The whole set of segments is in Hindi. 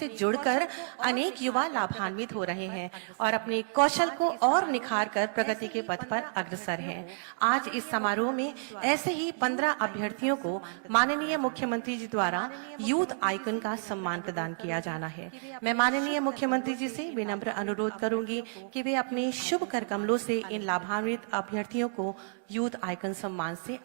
से जुड़कर अनेक युवा लाभान्वित हो रहे हैं और अपने कौशल को और निखार कर प्रगति के पथ पर अग्रसर हैं। आज इस समारोह में ऐसे ही 15 अभ्यर्थियों को माननीय मुख्यमंत्री जी द्वारा यूथ आइकन का सम्मान प्रदान किया जाना है। मैं माननीय मुख्यमंत्री जी से विनम्र अनुरोध करूंगी कि वे अपने शुभ कर कमलों से इन लाभान्वित अभ्यर्थियों को यूथ आइकन सम्मान से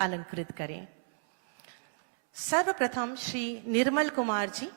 अलंकृत करें। सर्वप्रथम श्री निर्मल कुमार जी।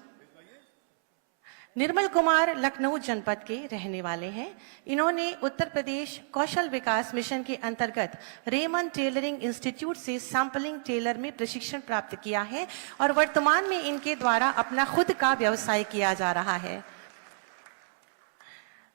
निर्मल कुमार लखनऊ जनपद के रहने वाले हैं। इन्होंने उत्तर प्रदेश कौशल विकास मिशन के अंतर्गत रेमन टेलरिंग इंस्टीट्यूट से सैंपलिंग टेलर में प्रशिक्षण प्राप्त किया है और वर्तमान में इनके द्वारा अपना खुद का व्यवसाय किया जा रहा है।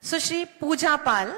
सुश्री पूजा पाल,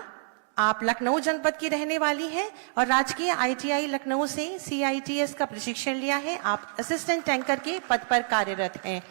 आप लखनऊ जनपद की रहने वाली हैं और राजकीय आईटीआई लखनऊ से सीआईटीएस का प्रशिक्षण लिया है। आप असिस्टेंट टैंकर के पद पर कार्यरत हैं,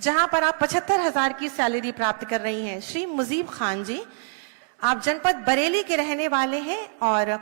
जहां पर आप 75,000 की सैलरी प्राप्त कर रही हैं। श्री मुजीब खान जी, आप जनपद बरेली के रहने वाले हैं और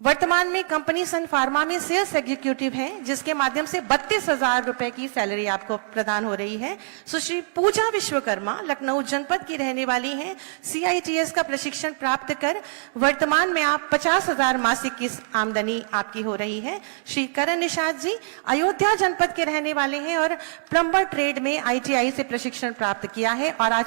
वर्तमान में कंपनी सन फार्मा में सेल्स एग्जीक्यूटिव हैं, जिसके माध्यम से 32,000 रुपए की सैलरी आपको प्रदान हो रही है। सुश्री पूजा विश्वकर्मा लखनऊ जनपद की रहने वाली हैं। सीआईटीएस का प्रशिक्षण प्राप्त कर वर्तमान में आप 50,000 मासिक की आमदनी आपकी हो रही है। श्री करण निषाद जी अयोध्या जनपद के रहने वाले हैं और प्लम्बर ट्रेड में आईटीआई से प्रशिक्षण प्राप्त किया है और आज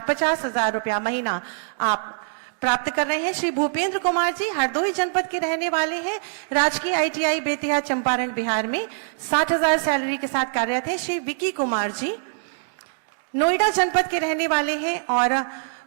50,000 रुपया महीना आप प्राप्त कर रहे हैं। श्री भूपेंद्र कुमार जी हरदोई जनपद के रहने वाले हैं। राजकीय आईटीआई बेतिया चंपारण बिहार में 60,000 सैलरी के साथ कार्यरत हैं। श्री विकी कुमार जी नोएडा जनपद के रहने वाले हैं और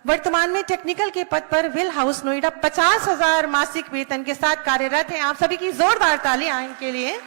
वर्तमान में टेक्निकल के पद पर विल हाउस नोएडा 50,000 मासिक वेतन के साथ कार्यरत हैं। आप सभी की जोरदार तालियां इनके लिए।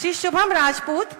श्री शुभम राजपूत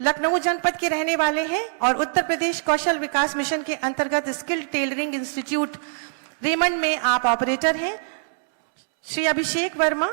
लखनऊ जनपद के रहने वाले हैं और उत्तर प्रदेश कौशल विकास मिशन के अंतर्गत स्किल टेलरिंग इंस्टीट्यूट रेमंड में आप ऑपरेटर हैं। श्री अभिषेक वर्मा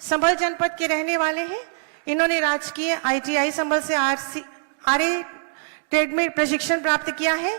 संभल जनपद के रहने वाले हैं। इन्होंने राजकीय आईटीआई संभल से आरए ट्रेड में प्रशिक्षण प्राप्त किया है।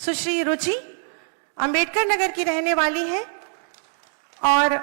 सुश्री रुचि अंबेडकर नगर की रहने वाली है और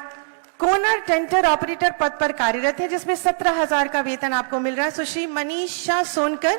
कोनर टेंटर ऑपरेटर पद पर कार्यरत है, जिसमें 17,000 का वेतन आपको मिल रहा है। सुश्री मनीषा सोनकर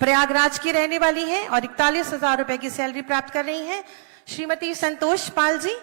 प्रयागराज की रहने वाली हैं और 41,000 रुपए की सैलरी प्राप्त कर रही हैं। श्रीमती संतोष पाल जी,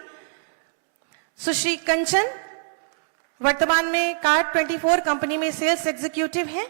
सुश्री कंचन वर्तमान में कार्ड 24 कंपनी में सेल्स एग्जीक्यूटिव हैं।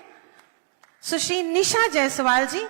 Sushri Nisha Jaiswal ji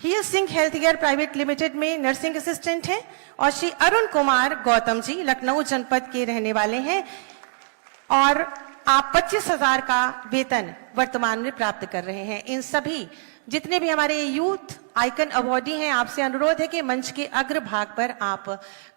heal Singh health care private limited में नर्सिंग असिस्टेंट हैं और श्री अरुण कुमार गौतम जी लखनऊ जनपद के रहने वाले हैं और आप 25,000 का वेतन वर्तमान में प्राप्त कर रहे हैं। इन सभी जितने भी हमारे यूथ आइकन अवॉर्डी हैं, आपसे अनुरोध है कि मंच के अग्र भाग पर आप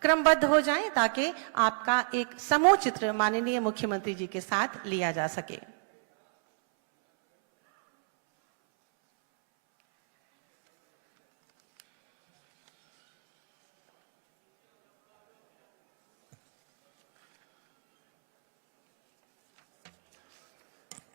क्रमबद्ध हो जाएं ताकि आपका एक समूह चित्र माननीय मुख्यमंत्री जी के साथ लिया जा सके।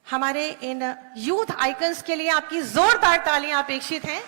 हमारे इन यूथ आइकन्स के लिए आपकी जोरदार तालियां अपेक्षित हैं।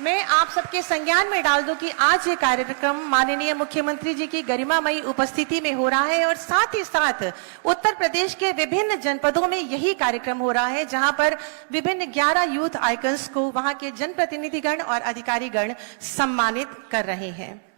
मैं आप सबके संज्ञान में डाल दूं कि आज ये कार्यक्रम माननीय मुख्यमंत्री जी की गरिमामयी उपस्थिति में हो रहा है और साथ ही साथ उत्तर प्रदेश के विभिन्न जनपदों में यही कार्यक्रम हो रहा है, जहां पर विभिन्न 11 यूथ आइकन्स को वहां के जनप्रतिनिधिगण और अधिकारीगण सम्मानित कर रहे हैं।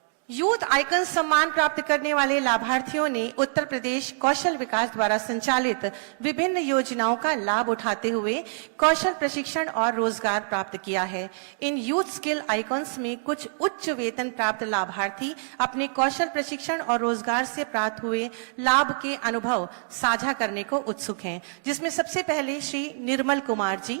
यूथ आइकन सम्मान प्राप्त करने वाले लाभार्थियों ने उत्तर प्रदेश कौशल विकास द्वारा संचालित विभिन्न योजनाओं का लाभ उठाते हुए कौशल प्रशिक्षण और रोजगार प्राप्त किया है। इन यूथ स्किल आइकन्स में कुछ उच्च वेतन प्राप्त लाभार्थी अपने कौशल प्रशिक्षण और रोजगार से प्राप्त हुए लाभ के अनुभव साझा करने को उत्सुक हैं, जिसमें सबसे पहले श्री निर्मल कुमार जी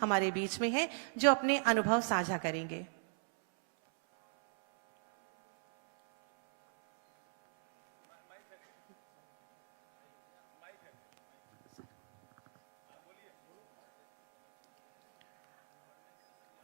हमारे बीच में हैं, जो अपने अनुभव साझा करेंगे।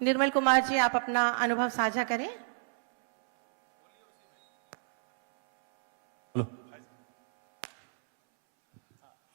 निर्मल कुमार जी, आप अपना अनुभव साझा करें।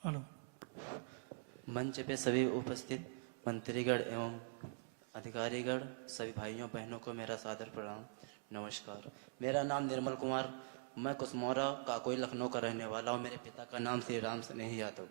हेलो। मंच पे सभी उपस्थित मंत्रीगण एवं अधिकारीगण, सभी भाइयों बहनों को मेरा सादर प्रणाम, नमस्कार। मेरा नाम निर्मल कुमार, मैं कुसमौरा काकोई लखनऊ का रहने वाला हूँ। मेरे पिता का नाम श्री राम स्नेही यादव।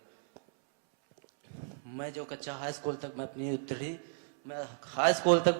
मैं जो कक्षा हाई स्कूल तक मैं अपनी उतरी, मैं हाई स्कूल तक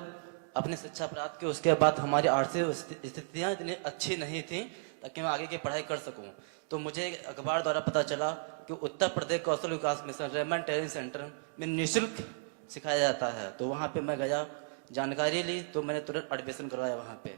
अपनी शिक्षा प्राप्त की। उसके बाद हमारी आर्थिक स्थितियाँ इतनी अच्छी नहीं थी ताकि मैं आगे की पढ़ाई कर सकूं। तो मुझे एक अखबार द्वारा पता चला कि उत्तर प्रदेश कौशल विकास मिशन रेमंड ट्रेनिंग सेंटर में निःशुल्क सिखाया जाता है। तो वहाँ पे मैं गया, जानकारी ली, तो मैंने तुरंत एडमिशन करवाया वहाँ पे।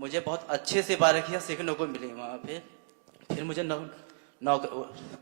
मुझे बहुत अच्छे से बारीकियाँ सीखने को मिली वहाँ पे। फिर मुझे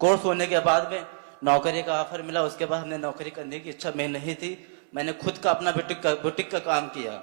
कोर्स होने के बाद में नौकरी का ऑफर मिला। उसके बाद हमने नौकरी करने की इच्छा में नहीं थी, मैंने खुद का अपना बुटीक का काम किया।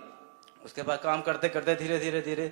उसके बाद काम करते करते धीरे धीरे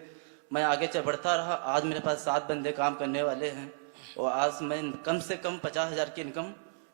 मैं आगे बढ़ता रहा। आज मेरे पास 7 बंदे काम करने वाले हैं और आज मैं कम से कम 50,000 की इनकम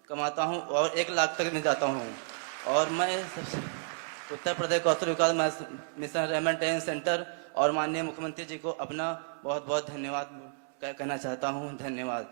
कमाता हूं और 1 लाख तक में जाता हूं। और मैं उत्तर प्रदेश कौशल विकास मिशन रेमंड ट्रेनिंग सेंटर और माननीय मुख्यमंत्री जी को अपना बहुत बहुत धन्यवाद कहना चाहता हूं। धन्यवाद।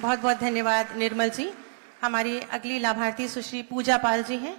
बहुत बहुत धन्यवाद निर्मल जी। हमारी अगली लाभार्थी सुश्री पूजा पाल जी हैं।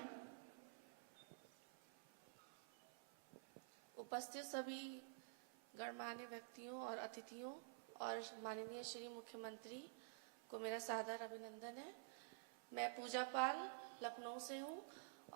उपस्थित सभी गणमान्य व्यक्तियों और अतिथियों और माननीय श्री मुख्यमंत्री को मेरा सादर अभिनंदन है। मैं पूजा पाल लखनऊ से हूँ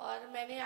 और मैंने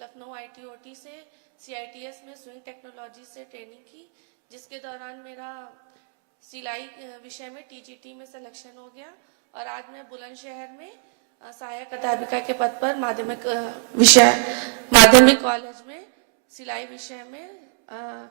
लखनऊ ITOT से CITS में स्विंग टेक्नोलॉजी से ट्रेनिंग की, जिसके दौरान मेरा सिलाई विषय में TGT में सिलेक्शन हो गया और आज मैं बुलंदशहर में सहायक अध्यापिका के पद पर माध्यमिक कॉलेज में सिलाई विषय में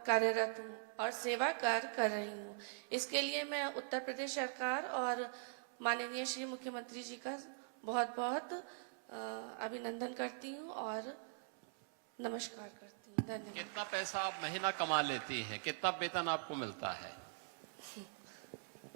कार्यरत हूँ और सेवा कार्य कर रही हूँ। इसके लिए मैं उत्तर प्रदेश सरकार और माननीय श्री मुख्यमंत्री जी का बहुत बहुत अभिनंदन करती हूँ और नमस्कार करती हूँ। धन्यवाद। कितना पैसा आप महीना कमा लेती हैं? कितना वेतन आपको मिलता है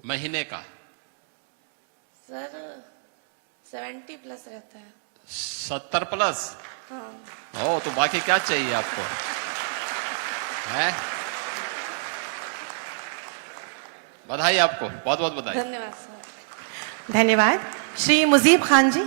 महीने का? सर 70 प्लस रहता है। 70 प्लस? हाँ। ओ, तो बाकी क्या चाहिए आपको है? बधाई आपको, बहुत बहुत बधाई। धन्यवाद सर। धन्यवाद। श्री मुजीब खान जी।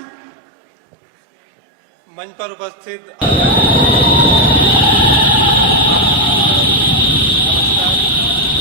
मंच पर उपस्थित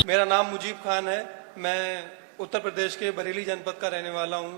मेरा नाम मुजीब खान है। मैं उत्तर प्रदेश के बरेली जनपद का रहने वाला हूं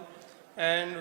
एंड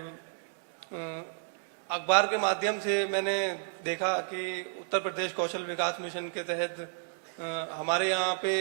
अखबार के माध्यम से मैंने देखा कि उत्तर प्रदेश कौशल विकास मिशन के तहत हमारे यहाँ पे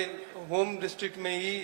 होम डिस्ट्रिक्ट में ही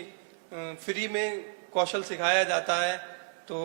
फ्री में कौशल सिखाया जाता है। तो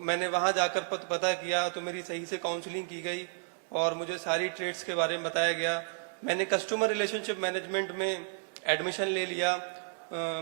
मैंने वहाँ जाकर पता किया तो मेरी सही से काउंसलिंग की गई और मुझे सारी ट्रेड्स के बारे में बताया गया। मैंने कस्टमर रिलेशनशिप मैनेजमेंट में एडमिशन ले लिया।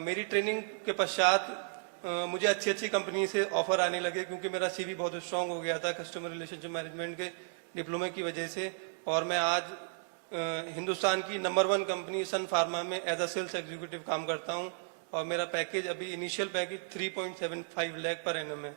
मेरी ट्रेनिंग के पश्चात मुझे अच्छी कंपनी से ऑफर आने लगे क्योंकि मेरा CV बहुत स्ट्रांग हो गया था कस्टमर रिलेशनशिप मैनेजमेंट के डिप्लोमे की वजह से। और मैं आज हिंदुस्तान की नंबर 1 कंपनी सन फार्मा में एज अ सेल्स एग्जीक्यूटिव काम करता हूं और मेरा पैकेज अभी initial package 3.75 lakh per annum है।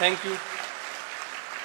Thank you.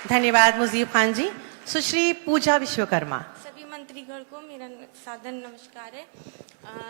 धन्यवाद मुजीब खान जी। सुश्री पूजा विश्वकर्मा। सभी मंत्रीगण को मेरा सादर नमस्कार है।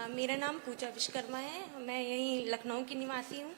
मेरा नाम पूजा विश्वकर्मा है। मैं यहीं लखनऊ की निवासी हूँ।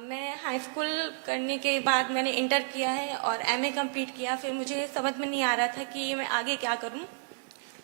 मैं हाई स्कूल करने के बाद मैंने इंटर किया है और MA कंप्लीट किया। फिर मुझे समझ में नहीं आ रहा था कि मैं आगे क्या करूँ,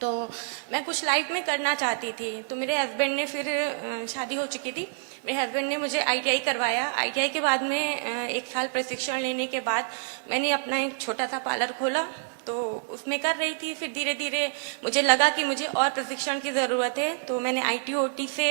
तो मैं कुछ लाइफ में करना चाहती थी। तो मेरे हस्बैंड ने फिर शादी हो चुकी थी, मेरे हस्बैंड ने मुझे ITI करवाया। ITI के बाद में 1 साल प्रशिक्षण लेने के बाद मैंने अपना एक छोटा सा पार्लर खोला। तो उसमें कर रही थी, फिर धीरे धीरे मुझे लगा कि मुझे और प्रशिक्षण की ज़रूरत है। तो मैंने ITOT से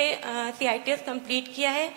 CITS कंप्लीट किया है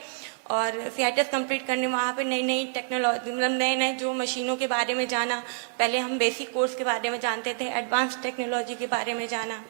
और CITS कंप्लीट करने वहाँ पे नई टेक्नोलॉजी मतलब नए जो मशीनों के बारे में जाना। पहले हम बेसिक कोर्स के बारे में जानते थे, एडवांस टेक्नोलॉजी के बारे में जाना।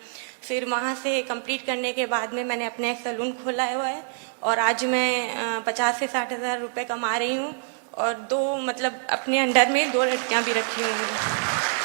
फिर वहाँ से कंप्लीट करने के बाद में मैंने अपना एक सैलून खोला हुआ है और आज मैं 50 से 60 हज़ार रुपये कमा रही हूँ और 2 मतलब अपने अंडर में 2 लड़कियाँ भी रखी हुई हैं।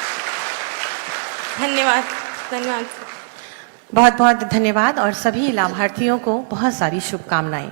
धन्यवाद। बहुत बहुत धन्यवाद और सभी लाभार्थियों को बहुत सारी शुभकामनाएं।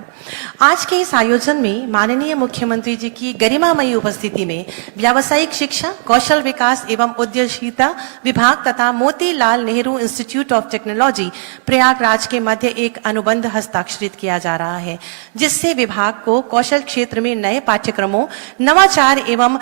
आज के इस आयोजन में माननीय मुख्यमंत्री जी की गरिमामयी उपस्थिति में व्यावसायिक शिक्षा, कौशल विकास एवं उद्यमशीलता विभाग तथा Motilal Nehru institute of technology Prayagraj के मध्य एक अनुबंध हस्ताक्षरित किया जा रहा है, जिससे विभाग को कौशल क्षेत्र में नए पाठ्यक्रमों, नवाचार एवं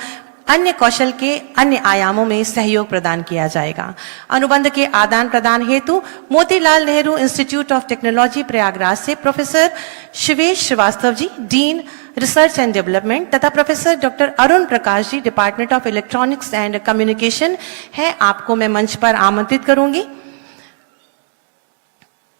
अन्य कौशल के अन्य आयामों में सहयोग प्रदान किया जाएगा। अनुबंध के आदान प्रदान हेतु Motilal Nehru institute of technology Prayagraj से professor Shivesh Srivastava ji, dean research and development, तथा professor doctor Arun Prakash ji, department of electronics and communication है, आपको मैं मंच पर आमंत्रित करूंगी।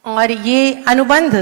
और ये अनुबंध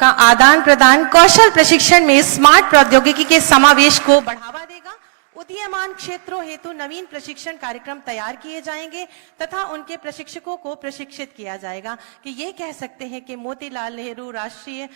का आदान प्रदान कौशल प्रशिक्षण में स्मार्ट प्रौद्योगिकी के समावेश को बढ़ावा देगा। उदीयमान क्षेत्रों हेतु नवीन प्रशिक्षण कार्यक्रम तैयार किए जाएंगे तथा उनके प्रशिक्षकों को प्रशिक्षित किया जाएगा। कि ये कह सकते हैं कि मोतीलाल नेहरू राष्ट्रीय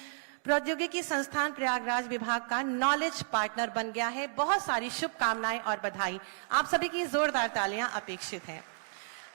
प्रौद्योगिकी संस्थान प्रयागराज विभाग का नॉलेज पार्टनर बन गया है। बहुत सारी शुभकामनाएं और बधाई। आप सभी की जोरदार तालियां अपेक्षित हैं।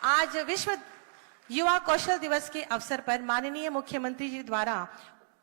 आज विश्व युवा कौशल दिवस के अवसर पर माननीय मुख्यमंत्री जी द्वारा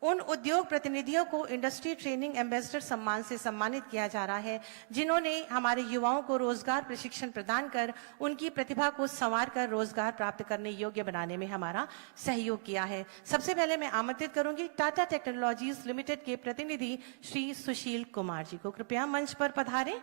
उन उद्योग प्रतिनिधियों को इंडस्ट्री ट्रेनिंग एम्बेसडर सम्मान से सम्मानित किया जा रहा है, जिन्होंने हमारे युवाओं को रोजगार प्रशिक्षण प्रदान कर उनकी प्रतिभा को संवार कर रोजगार प्राप्त करने योग्य बनाने में हमारा सहयोग किया है। सबसे पहले मैं आमंत्रित करूंगी टाटा टेक्नोलॉजीज लिमिटेड के प्रतिनिधि श्री सुशील कुमार जी को। कृपया मंच पर पधारें।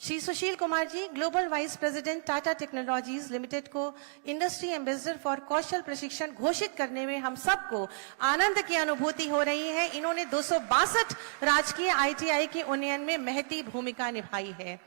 Shri Sushil Kumar ji global vice president Tata technologies limited को इंडस्ट्री एम्बेसडर फॉर कौशल प्रशिक्षण घोषित करने में हम सबको आनंद की अनुभूति हो रही है। इन्होंने 262 राजकीय आईटीआई के उन्नयन में महती भूमिका निभाई है।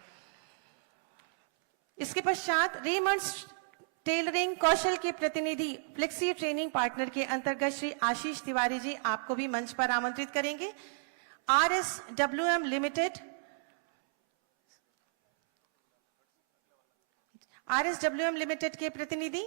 इसके पश्चात रेमंड्स टेलरिंग कौशल के प्रतिनिधि फ्लेक्सी ट्रेनिंग पार्टनर के अंतर्गत श्री आशीष तिवारी जी, आपको भी मंच पर आमंत्रित करेंगे। RSWM लिमिटेड के प्रतिनिधि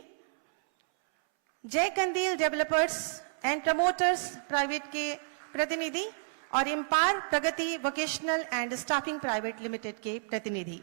जय कंदील डेवलपर्स एंड प्रमोटर्स प्राइवेट के प्रतिनिधि और empire Pragati vocational and staffing private limited के प्रतिनिधि,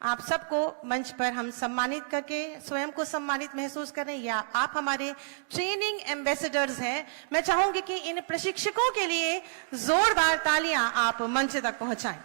आप सबको मंच पर हम सम्मानित करके स्वयं को सम्मानित महसूस करें, या आप हमारे ट्रेनिंग एम्बेसडर्स हैं। मैं चाहूंगी कि इन प्रशिक्षकों के लिए जोरदार तालियां आप मंच तक पहुंचाएं।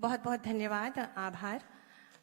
बहुत बहुत धन्यवाद, आभार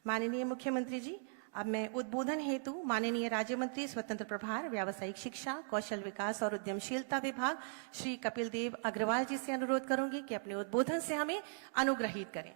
माननीय मुख्यमंत्री जी। अब मैं उद्बोधन हेतु माननीय राज्य मंत्री स्वतंत्र प्रभार व्यावसायिक शिक्षा, कौशल विकास और उद्यमशीलता विभाग श्री कपिल देव अग्रवाल जी से अनुरोध करूंगी कि अपने उद्बोधन से हमें अनुग्रहित करें।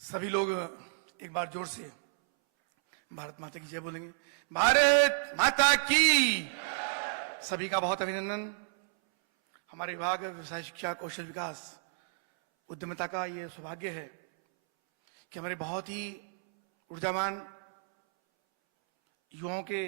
सभी लोग एक बार जोर से भारत माता की जय बोलेंगे। भारत माता की। सभी का बहुत अभिनंदन। हमारे विभाग व्यवसाय शिक्षा, कौशल विकास, उद्यमिता का ये सौभाग्य है कि हमारे बहुत ही ऊर्जावान युवाओं के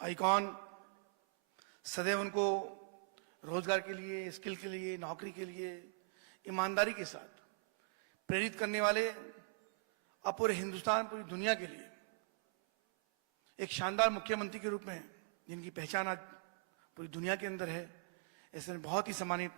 आइकॉन, सदैव उनको रोजगार के लिए, स्किल के लिए, नौकरी के लिए ईमानदारी के साथ प्रेरित करने वाले, अब पूरे हिंदुस्तान, पूरी दुनिया के लिए एक शानदार मुख्यमंत्री के रूप में जिनकी पहचान आज पूरी दुनिया के अंदर है, ऐसे में बहुत ही सम्मानित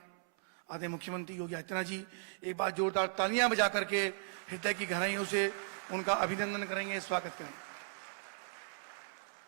आदरणीय मुख्यमंत्री योगी आदित्यनाथ जी, एक बार जोरदार तालियां बजा करके हृदय की गहराइयों से उनका अभिनंदन करेंगे, स्वागत करेंगे।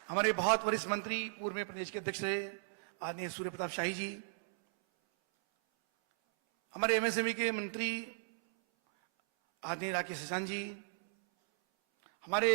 हमारे बहुत वरिष्ठ मंत्री, पूर्व में प्रदेश के अध्यक्ष रहे आदरणीय सूर्य प्रताप शाही जी, हमारे एमएसएमई के मंत्री आदरणीय राकेश शशांक जी, हमारे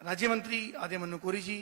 राज्य मंत्री आदरणीय मन्नू कोरी जी,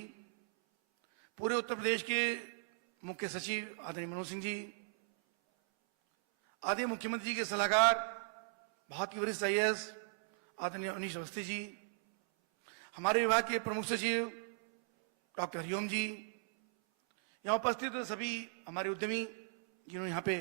पूरे उत्तर प्रदेश के मुख्य सचिव आदरणीय मनोज सिंह जी, आदरणीय मुख्यमंत्री जी के सलाहकार बहुत ही वरिष्ठ आईएएस आदरणीय अनीश अवस्थी जी, हमारे विभाग के प्रमुख सचिव डॉक्टर हरिओम जी, यहाँ उपस्थित सभी हमारे उद्यमी जिन्होंने यहाँ पे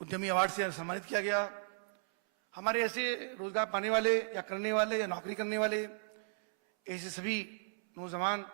उद्यमी अवार्ड से सम्मानित किया गया, हमारे ऐसे रोजगार पाने वाले या करने वाले या नौकरी करने वाले ऐसे सभी नौजवान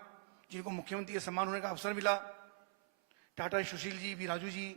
जिनको मुख्यमंत्री के सम्मान होने का अवसर मिला, टाटा सुशील जी, वी राजू जी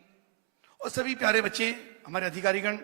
और सभी प्यारे बच्चे, हमारे अधिकारीगण,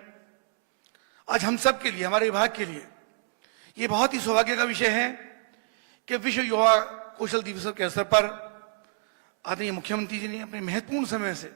आज हम सब के लिए, हमारे विभाग के लिए ये बहुत ही सौभाग्य का विषय है कि विश्व युवा कौशल दिवस के अवसर पर आदरणीय मुख्यमंत्री जी ने अपने महत्वपूर्ण समय से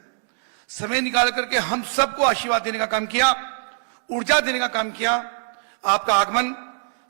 समय निकाल करके हम सबको आशीर्वाद देने का काम किया, ऊर्जा देने का काम किया। आपका आगमन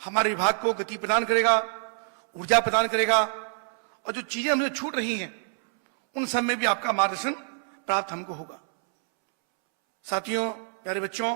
हमारे विभाग को गति प्रदान करेगा, ऊर्जा प्रदान करेगा, और जो चीजें हमसे छूट रही हैं उन सब में भी आपका मार्गदर्शन प्राप्त हमको होगा। साथियों, प्यारे बच्चों,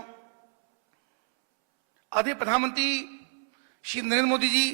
आदरणीय प्रधानमंत्री श्री नरेंद्र मोदी जी,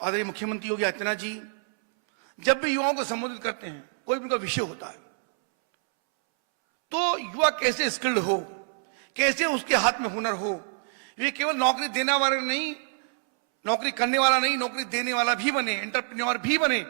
आदरणीय मुख्यमंत्री योगी आदित्यनाथ जी जब भी युवाओं को संबोधित करते हैं, कोई भी उनका विषय होता है, तो युवा कैसे स्किल्ड हो, कैसे उसके हाथ में हुनर हो, ये केवल नौकरी देने वाला नहीं, नौकरी करने वाला नहीं, नौकरी देने वाला भी बने, एंटरप्रेन्योर भी बने,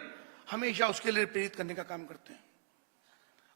हमेशा उसके लिए प्रेरित करने का काम करते हैं।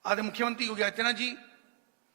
आदरणीय मुख्यमंत्री योगी आदित्यनाथ जी,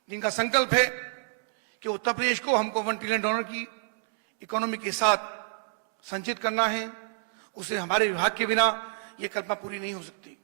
जिनका संकल्प है कि उत्तर प्रदेश को हमको $1 ट्रिलियन की इकोनॉमी के साथ संचित करना है, उसे हमारे विभाग के बिना यह कल्पना पूरी नहीं हो सकती।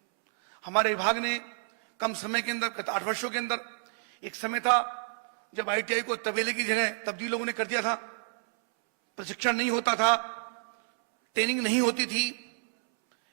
हमारे विभाग ने कम समय के अंदर, गत 8 वर्षों के अंदर, एक समय था जब ITI को तबेले की जगह तब्दील लोगों ने कर दिया था, प्रशिक्षण नहीं होता था, ट्रेनिंग नहीं होती थी,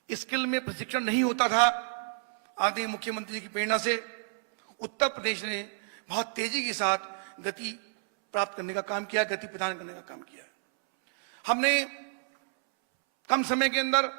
स्किल में प्रशिक्षण नहीं होता था। आदरणीय मुख्यमंत्री जी की प्रेरणा से उत्तर प्रदेश ने बहुत तेजी के साथ गति प्राप्त करने का काम किया, गति प्रदान करने का काम किया। हमने कम समय के अंदर,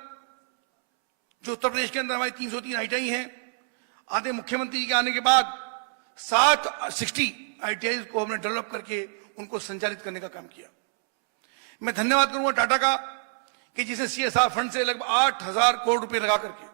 जो उत्तर प्रदेश के अंदर हमारी 303 ITI हैं, आदरणीय मुख्यमंत्री जी के आने के बाद 60 ITI को हमने डेवलप करके उनको संचालित करने का काम किया। मैं धन्यवाद करूंगा टाटा का कि जिसे CSR फंड से लगभग 8,000 करोड़ रुपए लगा करके,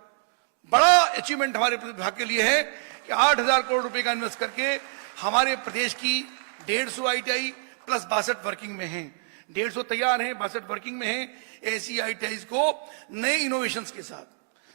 बड़ा अचीवमेंट हमारे विभाग के लिए है कि 8,000 करोड़ रुपए का इन्वेस्ट करके हमारे प्रदेश की 150 ITI प्लस 62 वर्किंग में हैं, 150 तैयार हैं, 62 वर्किंग में हैं। ऐसी ITIs को नए इनोवेशंस के साथ,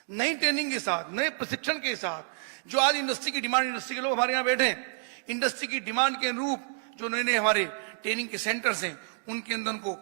नई ट्रेनिंग के साथ, नए प्रशिक्षण के साथ, जो आज इंडस्ट्री की डिमांड, इंडस्ट्री के लोग हमारे यहाँ बैठे हैं, इंडस्ट्री की डिमांड के अनुरूप जो नए नए हमारे ट्रेनिंग के सेंटर्स हैं, उनके अंदर उनको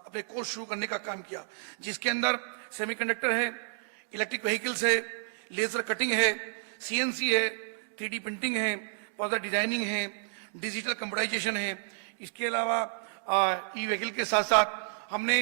अपने कोर्स शुरू करने का काम किया, जिसके अंदर सेमीकंडक्टर है, इलेक्ट्रिक व्हीकल्स है, लेजर कटिंग है, CNC है, 3D प्रिंटिंग है, पौधा डिजाइनिंग है, डिजिटल कंप्यूटराइजेशन है। इसके अलावा ई-व्हीकल के साथ साथ हमने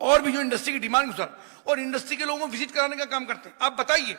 और भी जो इंडस्ट्री की डिमांड अनुसार और इंडस्ट्री के लोगों को विजिट कराने का काम करते हैं। आप बताइए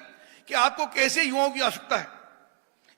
कि आपको कैसे युवाओं की आवश्यकता है।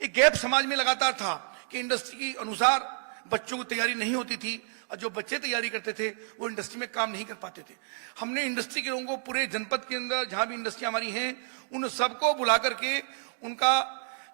एक गैप समाज में लगातार था कि इंडस्ट्री के अनुसार बच्चों को तैयारी नहीं होती थी, और जो बच्चे तैयारी करते थे वो इंडस्ट्री में काम नहीं कर पाते थे। हमने इंडस्ट्री के लोगों को पूरे जनपद के अंदर जहां भी इंडस्ट्री हमारी हैं, उन सबको बुला करके उनका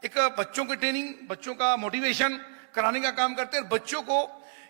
एक बच्चों की ट्रेनिंग, बच्चों का मोटिवेशन कराने का काम करते हैं। बच्चों को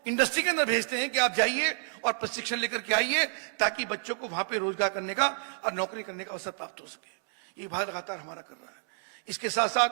इंडस्ट्री के अंदर भेजते हैं कि आप जाइए और प्रशिक्षण लेकर के आइए, ताकि बच्चों को वहां पे रोजगार करने का और नौकरी करने का अवसर प्राप्त हो सके। ये भाग लगातार हमारा कर रहा है। इसके साथ साथ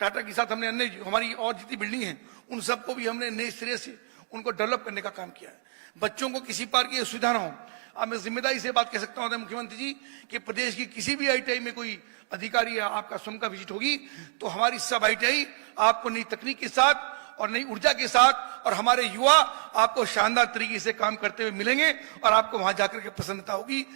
टाटा के साथ हमने अन्य हमारी और जितनी बिल्डिंग है, उन सबको भी हमने नए सिरे से उनको डेवलप करने का काम किया है। बच्चों को किसी प्रकार की असुविधा ना हो। अब मैं जिम्मेदारी से बात कह सकता हूं मुख्यमंत्री जी कि प्रदेश की किसी भी ITI में कोई अधिकारी या आपका स्वयं का विजिट होगी, तो हमारी सब ITI आपको नई तकनीक के साथ और नई ऊर्जा के साथ, और हमारे युवा आपको शानदार तरीके से काम करते हुए मिलेंगे, और आपको वहां जाकर के प्रसन्नता होगी।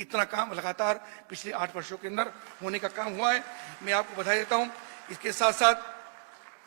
इतना काम लगातार पिछले 8 वर्षों के अंदर होने का काम हुआ है, मैं आपको बधाई देता हूं। इसके साथ साथ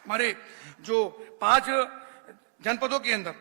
हमारे जो 5 जनपदों के अंदर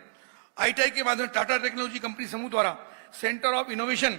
ITI के माध्यम से टाटा टेक्नोलॉजी कंपनी समूह द्वारा सेंटर ऑफ इनोवेशन,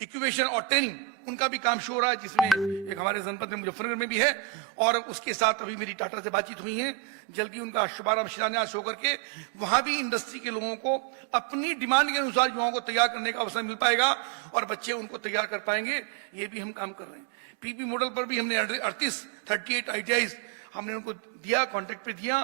इक्यूबेशन और ट्रेनिंग, उनका भी काम शुरू हो रहा है, जिसमें एक हमारे जनपद में मुजफ्फरनगर में भी है। और उसके साथ अभी मेरी टाटा से बातचीत हुई है, जल्दी उनका शुभारंभ शिलान्यास होकर के वहां भी इंडस्ट्री के लोगों को अपनी डिमांड के अनुसार युवाओं को तैयार करने का अवसर मिल पाएगा, और बच्चे उनको तैयार कर पाएंगे। ये भी हम काम कर रहे हैं। PP मॉडल पर भी हमने 38 ITIs हमने उनको दिया, कॉन्ट्रैक्ट पे दिया,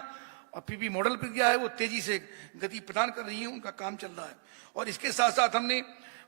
और PP मॉडल पे दिया है। वो तेजी से गति प्रदान कर रही है, उनका काम चल रहा है। और इसके साथ साथ हमने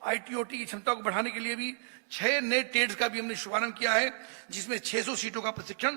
IT/OT की क्षमता को बढ़ाने के लिए भी 6 नए ट्रेड्स का भी हमने शुभारंभ किया है, जिसमें 600 सीटों का प्रशिक्षण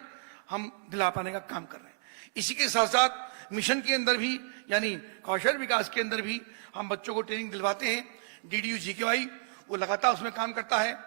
हम दिला पाने का काम कर रहे हैं। इसी के साथ साथ मिशन के अंदर भी, यानी कौशल विकास के अंदर भी हम बच्चों को ट्रेनिंग दिलवाते हैं। DDU GKY वो लगातार उसमें काम करता है।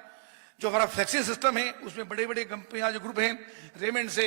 जो हमारा फ्लेक्सी सिस्टम है, उसमें बड़े बड़े कंपनियां जो ग्रुप हैं, रेमंड से,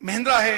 महिंद्रा है,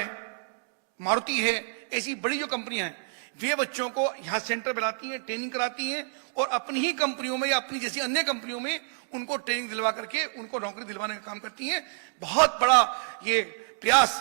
मारुति है, ऐसी बड़ी जो कंपनियां हैं, वे बच्चों को यहाँ सेंटर बनाती हैं, ट्रेनिंग कराती हैं, और अपनी ही कंपनियों में या अपनी जैसी अन्य कंपनियों में उनको ट्रेनिंग दिलवा करके उनको नौकरी दिलवाने का काम करती हैं। बहुत बड़ा ये प्रयास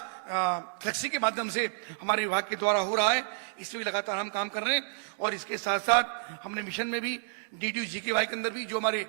फ्लेक्सी के माध्यम से हमारे विभाग के द्वारा हो रहा है। इसमें भी लगातार हम काम कर रहे हैं। और इसके साथ साथ हमने मिशन में भी DDU GKY के अंदर भी जो हमारे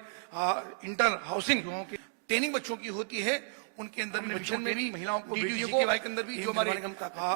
इंटर हाउसिंग की ट्रेनिंग बच्चों की होती है, उनके अंदर मिशन में भी महिलाओं को वीडियो को के अंदर भी जो हमारे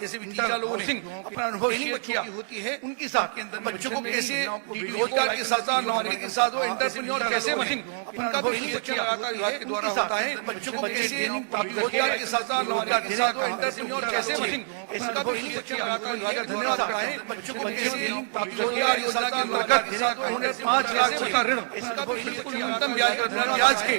जैसे टीचर लोगों ने अपना अनुभव शेयर किया होती है उनके साथ के अंदर बच्चों को कैसे रोजगार के साथ साथ नौकरी के साथ वो एंटरप्रेन्योर कैसे बनें उनका भी शिक्षा लगातार विभाग के द्वारा होता है बच्चों को कैसे रोजगार के साथ साथ नौकरी के साथ एंटरप्रेन्योर कैसे बनें इसका भी शिक्षा लगातार विभाग का धन्यवाद करता है बच्चों को कैसे रोजगार योजना के अंतर्गत उन्हें 5 लाख का ऋण इसका भी बिल्कुल न्यूनतम ब्याज के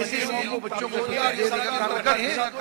ऐसे बच्चों को रोजगार योजना के अंतर्गत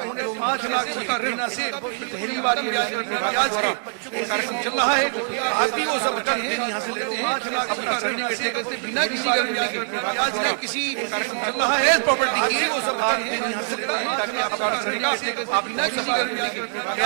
उन्हें 5 लाख का ऋण से पहली बार ब्याज के कार्यक्रम चल रहा है आज भी वो सब बच्चे यहाँ से लेते हैं 5 लाख का ऋण बिना किसी ब्याज के किसी कार्यक्रम चल रहा है प्रॉपर्टी की वो सब यहाँ से लेते हैं ताकि आप आप बिना किसी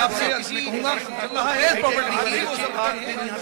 आपसे किसी कहूँगा चल रहा है प्रॉपर्टी की वो सब यहाँ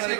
से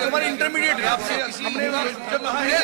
हमारे इंटरमीडिएट आपसे हमने चल रहा है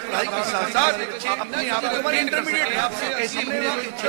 पढ़ाई के साथ साथ अपने आप हमारे इंटरमीडिएट आपसे ऐसी चल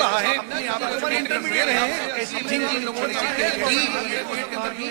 रहा है हमारे इंटरमीडिएट है जिन जिन लोगों ने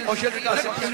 कौशल विकास चल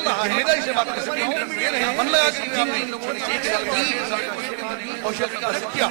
रहा है से बात कर सकते हैं इंटरमीडिएट है मन लगा जिन जिन लोगों ने कौशल विकास किया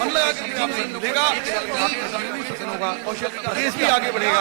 मन लगा जिन जिन लोगों का कौशल देश भी आगे बढ़ेगा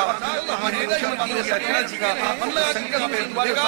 हमारे मुख्यमंत्री जी का मन लगा संकल्प बढ़ेगा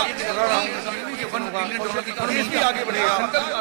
देश भी आगे बढ़ेगा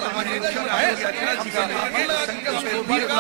हमारे मुख्यमंत्री जी का मन लगा संकल्प बढ़ेगा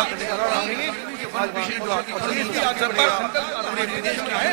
आज विशेष द्वार देश भी आगे बढ़ेगा हमारे प्रदेश के है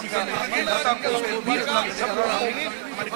जी का मन लगा संकल्प बढ़ेगा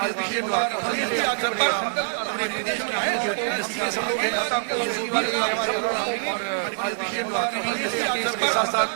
आज विशेष द्वार देश भी आगे बढ़ेगा हमारे प्रदेश के है सब लोग हैं और आज विशेष द्वार देश के साथ साथ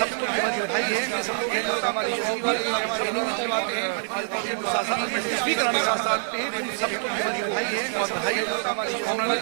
सबको बधाई है सब लोग हैं हमारे स्पीकर हमारे साथ साथ सबको बधाई है और बधाई हमारे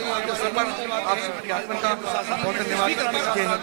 आप सबके आगमन का बहुत धन्यवाद जय हिंद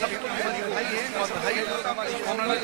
सबको बधाई है और बधाई हमारे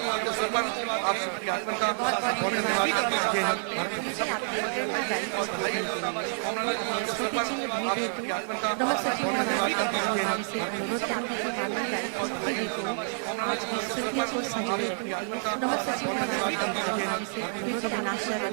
आप सबके आगमन का बहुत धन्यवाद जय हिंद और बधाई हमारे आगमन का बहुत धन्यवाद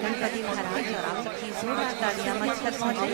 गणपति महाराज और आप सबकी जोरदार तालियां मंच तक पहुंचे।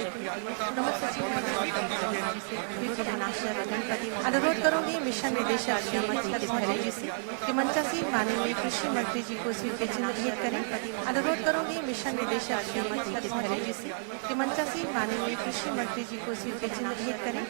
अनुरोध करूंगी मिशन निदेशक श्रीमती सतीश खरे जी से कि मंचासीन माननीय कृषि मंत्री जी को स्वीप के चिन्ह भेंट करें। अनुरोध करूंगी मिशन निदेशक श्रीमती सतीश खरे जी से कि मंचासीन माननीय कृषि मंत्री जी को स्वीप के चिन्ह भेंट करें।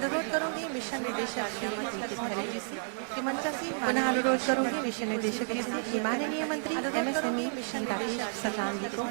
अनुरोध करूंगी मिशन निदेशक श्रीमती सतीश खरे जी से कि मंचासीन पुनः अनुरोध करूंगी मिशन निदेशक जी से कि माननीय मंत्री MSME मिशन राकेश सतान जी को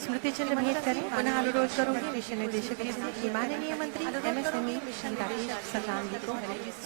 स्मृति चिन्ह भेंट करें। पुनः अनुरोध करूंगी मिशन निदेशक जी से कि माननीय मंत्री MSME मिशन राकेश सतान जी को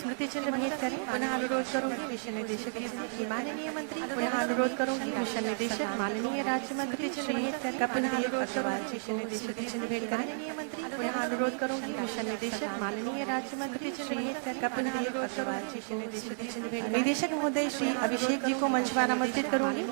स्मृति चिन्ह भेंट करें। पुनः अनुरोध करूंगी मिशन निदेशक जी से कि माननीय मंत्री पुनः अनुरोध करूंगी मिशन निदेशक माननीय राज्य मंत्री चिन्ह भेंट कर कपिलदेव अग्रवाल मिशन निदेशक चिन्ह भेंट करें। माननीय मंत्री पुनः अनुरोध करूंगी मिशन निदेशक माननीय राज्य मंत्री चिन्ह भेंट कर कपिलदेव अग्रवाल मिशन निदेशक चिन्ह भेंट निदेशक महोदय श्री अभिषेक जी को मंच पर आमंत्रित करूंगी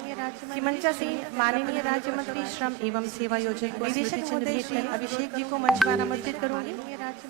कि मंचासीन माननीय राज्य मंत्री श्रम एवं सेवा योजना निदेशक महोदय श्री अभिषेक जी को मंच पर आमंत्रित करूंगी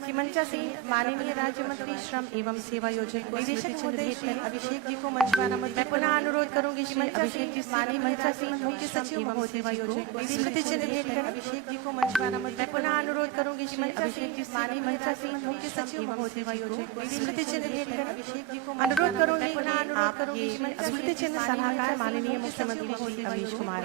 कि मंचासीन माननीय राज्य मंत्री श्रम एवं सेवा योजना निदेशक महोदय श्री अभिषेक जी को मंच पर आमंत्रित पुनः अनुरोध करूंगी श्री अभिषेक जी माननीय मंचासीन मुख्य सचिव एवं सेवा योजना स्मृति चिन्ह भेंट कर अभिषेक जी को मंच पर आमंत्रित पुनः अनुरोध करूंगी श्री अभिषेक जी माननीय मंचासीन मुख्य सचिव एवं सेवा योजना स्मृति चिन्ह भेंट कर अभिषेक जी को अनुरोध करूंगी पुनः अनुरोध करूंगी स्मृति चिन्ह सलाहकार माननीय मुख्यमंत्री श्री अवनीश कुमार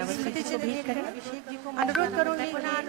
अवस्थी को भेंट करें। अनुरोध करूंगी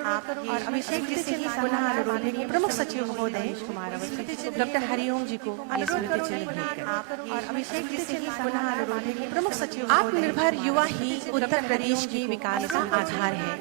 आप और अभिषेक जी से पुनः अनुरोध है प्रमुख सचिव महोदय कुमार अवस्थी डॉक्टर हरिओम जी को अनुरोध करूंगी आप और अभिषेक जी से पुनः अनुरोध है प्रमुख सचिव आत्मनिर्भर युवा ही उत्तर प्रदेश के विकास का आधार है।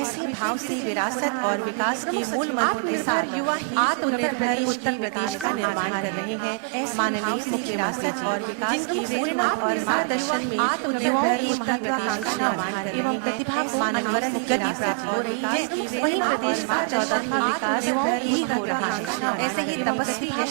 ऐसे भाव से विरासत और विकास के मूल मंत्र के साथ युवा ही आत्मनिर्भर उत्तर प्रदेश का निर्माण कर रहे हैं। माननीय मुख्यमंत्री और विकास की प्रेरणा और मार्गदर्शन में युवाओं की महत्वाकांक्षा एवं प्रतिभा को अनवरत गति प्राप्त हो रही है। वहीं प्रदेश का 14वां विकास ही हो रहा है। ऐसे ही तपस्वी है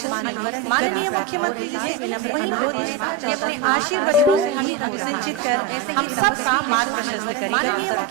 माननीय मुख्यमंत्री जी से विनम्र अनुरोध है कि अपने आशीर्वादों से हमें सिंचित कर हम सबका मार्ग प्रशस्त करें।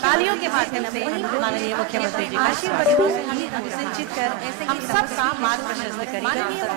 तालियों के माध्यम से माननीय मुख्यमंत्री जी आशीर्वादों से हमें सिंचित कर हम सबका मार्ग प्रशस्त करें।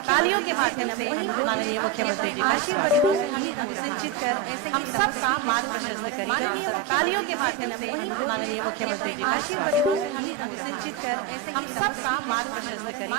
तालियों के के माध्यम से माननीय मुख्यमंत्री जी आशीर्वादों से सिंचित कर हम सबका मार्ग प्रशस्त करेगा। तालियों के माध्यम से माननीय मुख्यमंत्री जी आशीर्वादों से सिंचित कर हम सबका मार्ग प्रशस्त करेगा।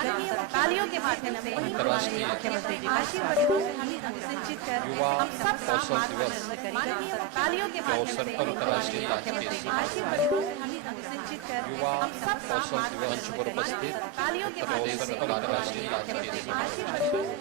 तालियों के माध्यम से माननीय मुख्यमंत्री जी आशीर्वादों से सिंचित कर हम सबका मार्ग प्रशस्त करेगा। तालियों के माध्यम से माननीय मुख्यमंत्री जी आशीर्वादों से सिंचित कर हम सबका मार्ग प्रशस्त करेगा। तालियों के माध्यम से माननीय मुख्यमंत्री जी आशीर्वादों से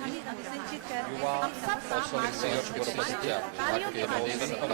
सिंचित कर हम सबका मार्ग प्रशस्त करेगा। तालियों के माध्यम से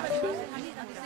आशीर्वादों से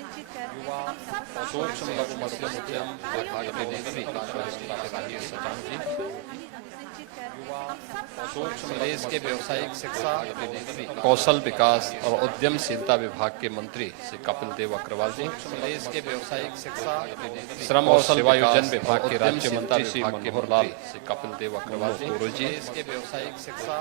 सिंचित कर हम सबका सूक्ष्म लघु मध्यम उद्यम विभाग के मंत्री सूक्ष्म प्रदेश के व्यवसायिक शिक्षा कौशल विकास और उद्यमशीलता विभाग के मंत्री श्री कपिल देव अग्रवाल जी, प्रदेश के व्यवसायिक शिक्षा श्रम और सेवायोजन विभाग के राज्य मंत्री श्री मनोहर लाल श्री कपिल देव अग्रवाल जी, के व्यवसायिक शिक्षा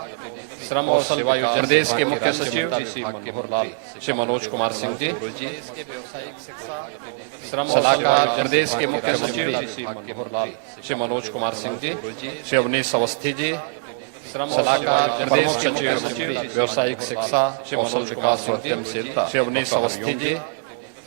श्रम और सेवायोजन प्रदेश के मुख्य सचिव श्री मनोहर लाल श्री मनोज कुमार सिंह जी, के व्यवसायिक शिक्षा श्रम सलाहकार प्रदेश के मुख्य सचिव श्री मनोहर लाल श्री मनोज कुमार सिंह जी, श्री अवनीश अवस्थी जी, श्रम सलाहकार प्रदेश सचिव व्यवसायिक शिक्षा कौशल विकास और उद्यमशीलता श्री अवनीश अवस्थी जी,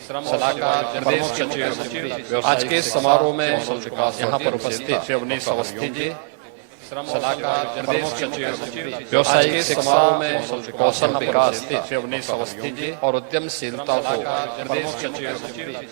श्रम सलाहकार प्रदेश सचिव आज के समारोह में यहाँ पर उपस्थित श्री अवनीश अवस्थी जी, श्रम सलाहकार प्रदेश सचिव व्यवसायिक शिक्षा में कौशल विकास श्री अवनीश अवस्थी जी और उद्यमशीलता को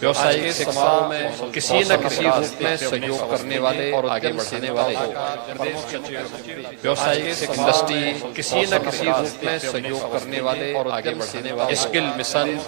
व्यवसायिक शिक्षा में किसी न किसी रूप में सहयोग करने वाले और आगे बढ़ाने वाले व्यवसायिक इंडस्ट्री किसी न किसी रूप में सहयोग करने वाले और आगे बढ़ाने वाले स्किल मिशन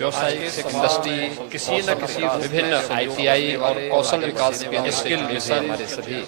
व्यवसायिक इंडस्ट्री किसी न किसी विभिन्न ITI और कौशल विकास के स्किल मिशन हमारे सभी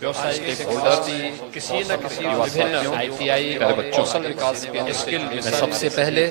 व्यवसायिक इंडस्ट्री किसी न किसी विभिन्न ITI और कौशल विकास के स्किल मिशन सबसे पहले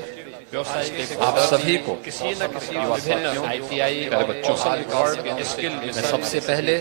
आप सभी को किसी न किसी विभिन्न ITI और कौशल विकास के स्किल मिशन सबसे पहले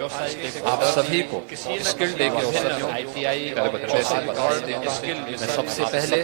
आप सभी को स्किल डे के अवसर पर ITI और कौशल विकास के स्किल मिशन सबसे पहले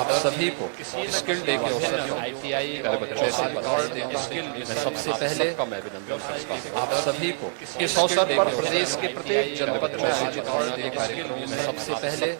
आप सभी को स्किल डे के अवसर पर ITI और कौशल विकास के स्किल मिशन सबसे पहले आप सभी को इस अवसर पर प्रदेश के प्रत्येक जनपद में आयोजित कार्यक्रम में सबसे पहले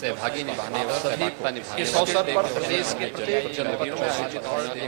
सहभागी निभाने सभी को इस अवसर पर प्रदेश के प्रत्येक जनपद में आयोजित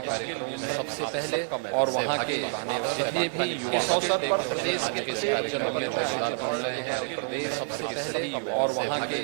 कार्यक्रम में सबसे पहले और वहाँ के जितने भी युवा इस अवसर पर प्रदेश के प्रत्येक जनपद में योगदान कर रहे हैं प्रदेश सबसे पहले और वहाँ के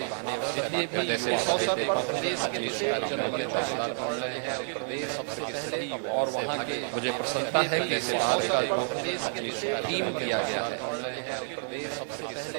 जितने भी इस अवसर पर प्रदेश के प्रत्येक जनपद में योगदान कर रहे हैं प्रदेश सबसे पहले और वहाँ के मुझे प्रसन्नता है कि इस बार का जो प्रदेश के टीम किया गया है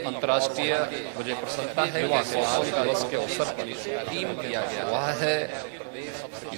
अंतर्राष्ट्रीय मुझे प्रसन्नता है कि कौशल दिवस के अवसर पर टीम किया गया वह है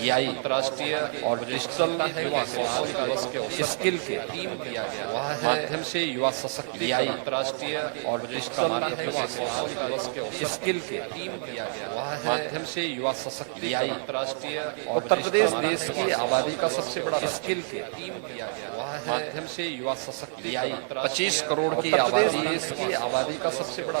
EI अंतर्राष्ट्रीय और डिजिटल कौशल दिवस के स्किल के टीम किया गया वह है माध्यम से युवा सशक्तिकरण अंतर्राष्ट्रीय और डिजिटल कौशल दिवस के स्किल के टीम किया गया वह है माध्यम से युवा सशक्तिकरण अंतर्राष्ट्रीय उत्तर प्रदेश देश की आबादी का सबसे बड़ा स्किल के टीम किया गया वह है माध्यम से युवा सशक्तिकरण 25 करोड़ की आबादी देश की आबादी का सबसे बड़ा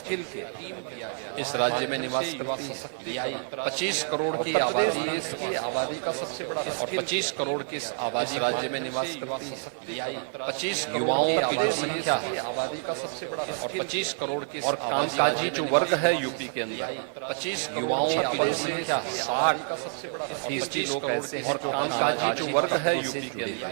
स्किल के टीम किया गया इस राज्य में निवास करती है 25 करोड़ की आबादी देश की आबादी का सबसे बड़ा और 25 करोड़ की आबादी राज्य में निवास करती है 25 युवाओं की संख्या आबादी का सबसे बड़ा और 25 करोड़ की और कामकाजी जो वर्ग है यूपी के अंदर 25 युवाओं की संख्या 60 का सबसे बड़ा 30 लोग ऐसे हैं और कामकाजी जो वर्ग है यूपी के अंदर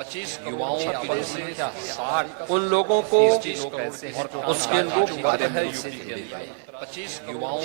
25 युवाओं की संख्या 60 उन लोगों को और उसके लोग कार्य है यूपी के अंदर 25 युवाओं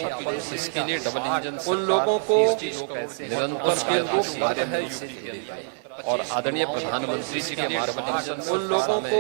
इसके लिए डबल इंजन उन लोगों को निरंतर के लोग कार्य है यूपी के अंदर और आदरणीय प्रधानमंत्री जी के मार्गदर्शन उन लोगों को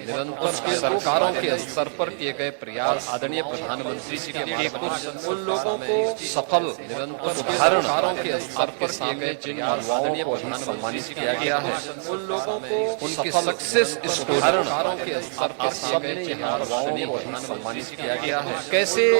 निरंतर के सरकारों के स्तर पर किए गए प्रयास आदरणीय प्रधानमंत्री जी के कुछ उन लोगों को सफल निरंतर सरकारों के स्तर पर किए गए जिन युवाओं को सम्मानित किया गया है उन लोगों को उनकी सक्सेस स्टोरी सरकारों के स्तर पर सबने युवाओं को सम्मानित किया गया है कैसे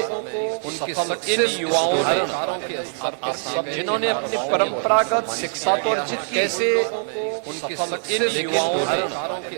उनकी इन युवाओं के स्तर पर जिन्होंने अपनी परंपरागत शिक्षा को अर्जित कैसे कैसे उनकी सक्सेस युवाओं ने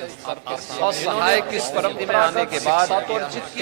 असहाय की स्थिति में आने के बाद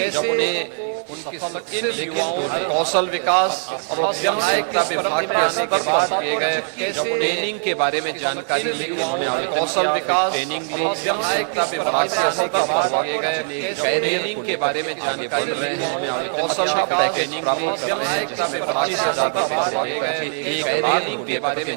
जब उन्हें उनकी सक्सेस युवाओं ने कौशल विकास और व्यावसायिकता विभाग के स्तर पर किए गए जब ट्रेनिंग के बारे में जानकारी ली उन्होंने कौशल विकास ट्रेनिंग ली व्यावसायिकता विभाग के स्तर पर किए गए ट्रेनिंग के बारे में जानकारी रहे हैं उन्होंने कौशल विकास ट्रेनिंग व्यावसायिकता विभाग के स्तर पर किए गए ट्रेनिंग के बारे में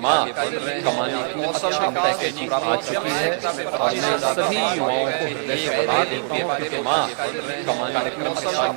कमाने की कौशल विकास ट्रेनिंग आ चुकी है और मैं सभी युवाओं को हृदय से बता देता हूं कि कमाने की कौशल आ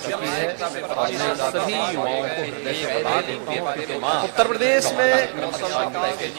चुकी है और मैं सभी युवाओं को हृदय से बता देता हूं कि उत्तर प्रदेश में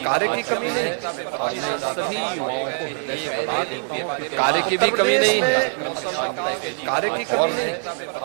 कार्य की कमी नहीं और मैं सभी युवाओं को हृदय से बता देता हूं कार्य की भी कमी नहीं है कार्य की कमी नहीं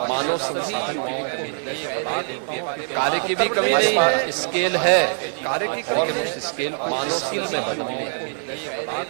मानो सभी युवाओं को हृदय से बता देता हूं कार्य की भी कमी नहीं है स्केल है कार्य की कमी स्केल मानो स्किल में बदलने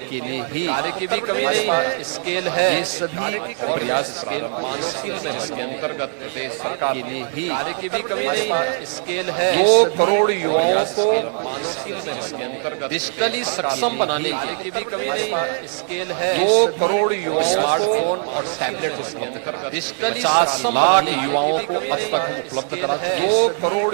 के लिए ही कार्य की भी कमी नहीं है स्केल है ये सभी प्रयास स्केल मानो स्किल में इसके अंतर्गत प्रदेश सरकार के लिए ही कार्य की भी कमी नहीं है स्केल है 2 करोड़ युवाओं को मानो स्किल में इसके अंतर्गत डिजिटली सक्षम बनाने की भी कमी नहीं है स्केल है 2 करोड़ युवाओं स्मार्टफोन और टैबलेट उसके अंतर्गत डिजिटली 50 लाख युवाओं को अब तक हम उपलब्ध करा 2 करोड़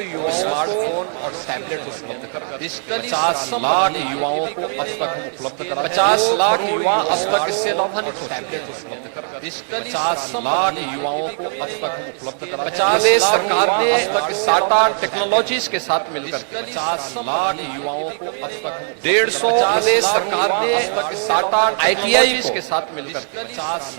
युवाओं स्मार्टफोन और टैबलेट उसके अंतर्गत डिजिटली 50 लाख युवाओं को अब तक हम उपलब्ध करा 50 लाख युवा अब तक इससे लाभान्वित हो टैबलेट उसके अंतर्गत डिजिटली 50 लाख युवाओं को अब तक हम उपलब्ध करा 50 सरकार ने अब तक टाटा टेक्नोलॉजीज के साथ मिलकर 50 लाख युवाओं को अब तक 150 सरकार ने अब तक टाटा ITI के साथ मिलकर 50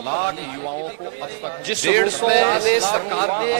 लाख युवाओं को अब तक जिस 150 सरकार ने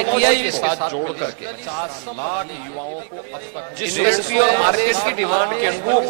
ITI के साथ जोड़ करके 50 लाख युवाओं को अब तक जिस इंडस्ट्री और मार्केट की डिमांड के अनुरूप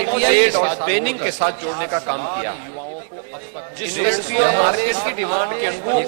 ITI और ट्रेनिंग के साथ जोड़ने का काम किया जिस इंडस्ट्री और मार्केट की डिमांड के अनुरूप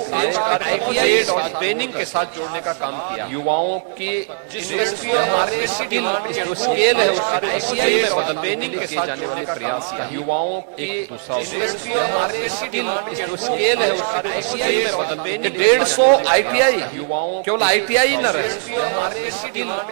ITI और ट्रेनिंग के साथ जोड़ने का काम किया युवाओं की जिस इंडस्ट्री और मार्केट की डिमांड के जो स्केल है उसको ITI में बदल ट्रेनिंग के साथ जाने वाले प्रयास किया युवाओं की इंडस्ट्री और मार्केट की डिमांड के जो स्केल है उसको ITI में बदल ट्रेनिंग 150 ITI युवाओं केवल ITI न रहे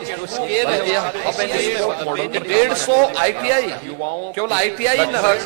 जो स्केल है अब 150 ITI युवाओं केवल ITI न रहे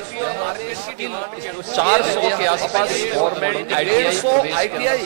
400 के आसपास गवर्नमेंट ITI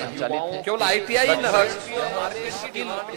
केवल ITI न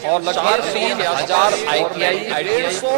और लगभग 3000 ITI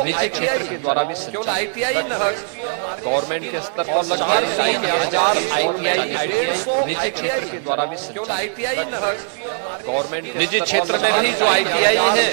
निजी क्षेत्र के द्वारा भी केवल ITI न गवर्नमेंट के स्तर पर लगभग 3000 ITI निजी क्षेत्र के द्वारा भी केवल ITI न गवर्नमेंट निजी क्षेत्र में भी जो ITI है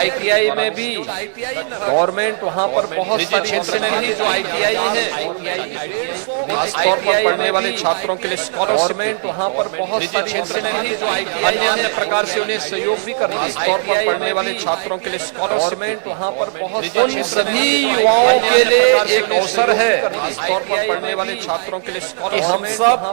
ITI में भी गवर्नमेंट वहां पर बहुत निजी क्षेत्र में भी जो ITI है खास तौर पर पढ़ने वाले छात्रों के लिए गवर्नमेंट वहां पर बहुत निजी क्षेत्र में भी जो अन्य प्रकार से उन्हें सहयोग भी कर रही है खास तौर पर पढ़ने वाले छात्रों के लिए गवर्नमेंट वहां पर बहुत उन सभी युवाओं के लिए एक अवसर है खास तौर पर पढ़ने वाले छात्रों के लिए हम सब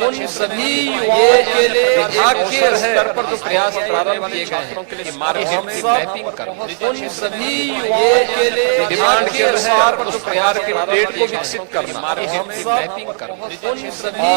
उन सभी युवाओं के लिए विभाग के स्तर पर जो प्रयास प्रारंभ किए गए के लिए मार्केट में मैपिंग कर उन सभी युवाओं के लिए डिमांड के अनुसार जो प्रयास के रेट को विकसित करना मैपिंग कर उन सभी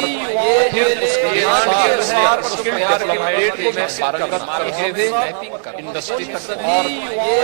फिर उसके डिमांड के अनुसार उसके डेवलपमेंट को पारंगत करते हुए मैपिंग कर इंडस्ट्री तक और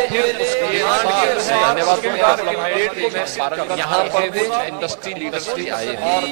फिर उसके डिमांड के अनुसार धन्यवाद डेवलपमेंट को पारंगत यहाँ पर भी इंडस्ट्री लीडर्स आए और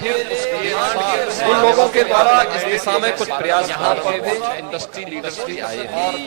फिर उसके डिमांड के अनुसार उन लोगों के द्वारा इस दिशा में कुछ प्रयास यहाँ पर भी इंडस्ट्री लीडर्स आए और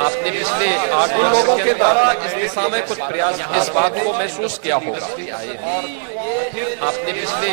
आपने पिछले 8 लोगों के द्वारा इस दिशा में कुछ प्रयास इस बात को महसूस किया होगा आपने पिछले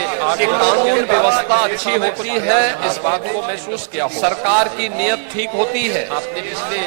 कानून व्यवस्था अच्छी होती है इस बात को महसूस किया होगा सरकार की नीयत ठीक होती है आपने पिछले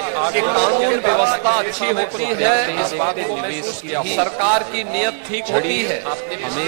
कानून व्यवस्था अच्छी होती है इस बात को महसूस किया सरकार की नीयत ठीक होती है आपने पिछले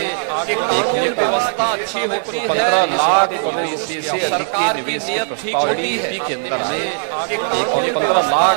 कानून व्यवस्था अच्छी होती है 15 लाख सरकार की नीयत ठीक होती है के अंदर में 15 लाख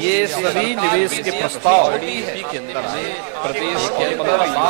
ये सभी निवेश के प्रस्ताव के अंदर में प्रदेश के 15 लाख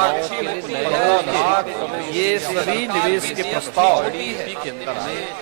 ये सभी निवेश के प्रस्ताव के अंदर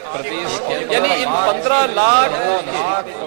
प्रदेश के, यानी इन 15 लाख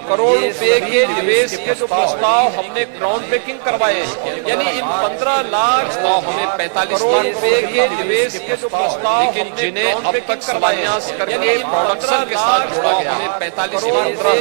करोड़ रुपए के निवेश के जो प्रस्ताव हमने ग्राउंड ब्रेकिंग करवाए हैं, यानी इन 15 लाख हमें 45 करोड़ रुपए के निवेश के जो प्रस्ताव, लेकिन जिन्हें अब तक शिलान्यास करके प्रोडक्शन के साथ जोड़ा गया, हमें 45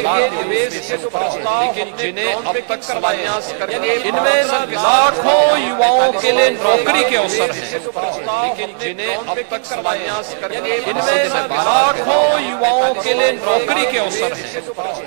लाख के निवेश के जो प्रस्ताव, लेकिन जिन्हें अब तक शिलान्यास करके इनमें लाखों युवाओं के लिए नौकरी के अवसर हैं, लेकिन जिन्हें अब तक शिलान्यास करके इनमें लाखों युवाओं के लिए नौकरी के अवसर हैं,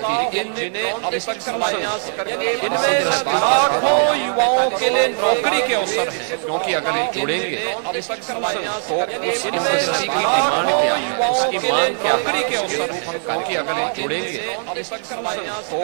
लेकिन जिन्हें अब तक शिलान्यास करके इनमें लाखों युवाओं के लिए नौकरी के अवसर हैं, क्योंकि अगर ये जुड़ेंगे तो उस इंडस्ट्री की डिमांड क्या है, उसकी मांग क्या है, के अवसर, क्योंकि अगर ये जुड़ेंगे तो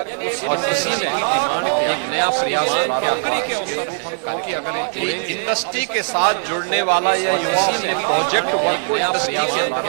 और इसी में डिमांड एक नया प्रयास के अवसर, क्योंकि अगर ये जुड़ेंगे इंडस्ट्री के साथ जुड़ने वाला या युवा अपने प्रोजेक्ट वर्क को इंडस्ट्री के अंदर,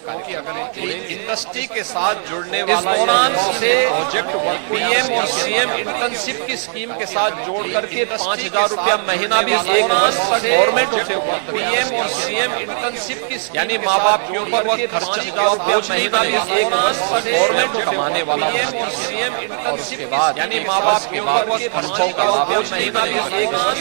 क्योंकि अगर ये जुड़ेंगे इंडस्ट्री के साथ जुड़ने वाला, इस दौरान से प्रोजेक्ट वर्क पीएम और सीएम इंटर्नशिप की स्कीम के साथ जोड़ करके 5,000 रुपया महीना भी एक वर्ष गवर्नमेंट से पीएम और सीएम इंटर्नशिप की, यानी माँ बाप के ऊपर वह खर्च बोझ महीना भी एक वर्ष गवर्नमेंट कमाने वाला पीएम और सीएम इंटर्नशिप के बाद, यानी माँ बाप के ऊपर वह खर्चों का बोझ महीना भी एक वर्ष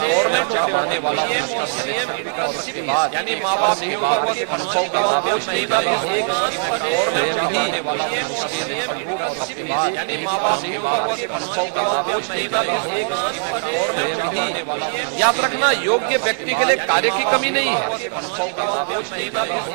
गवर्नमेंट कमाने वाला पीएम और सीएम इंटर्नशिप के बाद, यानी माँ बाप के ऊपर वह खर्चों का बोझ महीना भी एक वर्ष गवर्नमेंट कमाने वाला पीएम और सीएम इंटर्नशिप के बाद, यानी माँ बाप के ऊपर वह खर्चों का बोझ महीना भी एक वर्ष गवर्नमेंट कमाने वाला। याद रखना, योग्य व्यक्ति के लिए कार्य की कमी नहीं है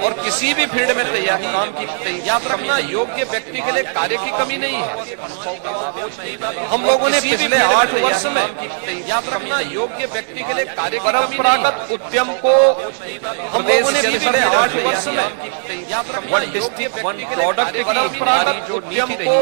और किसी भी फील्ड में तैयार काम की, याद रखना योग्य व्यक्ति के लिए कार्य की कमी नहीं है। हम लोगों ने पिछले 8 वर्ष में, याद रखना योग्य व्यक्ति के लिए कार्य, परंपरागत उद्यम को हम लोगों ने पिछले 8 वर्ष में, वन डिस्ट्रिक्ट वन प्रोडक्ट की परंपरागत उद्यम को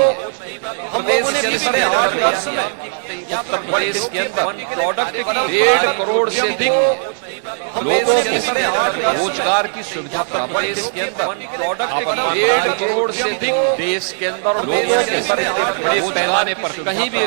हम लोगों ने पिछले 8 वर्ष में उत्तर प्रदेश के अंदर प्रोडक्ट की 1.5 करोड़ से अधिक लोगों को रोजगार की सुविधा प्राप्त के अंदर प्रोडक्ट 1.5 करोड़ से अधिक देश के अंदर लोगों के बड़े पैमाने पर कहीं भी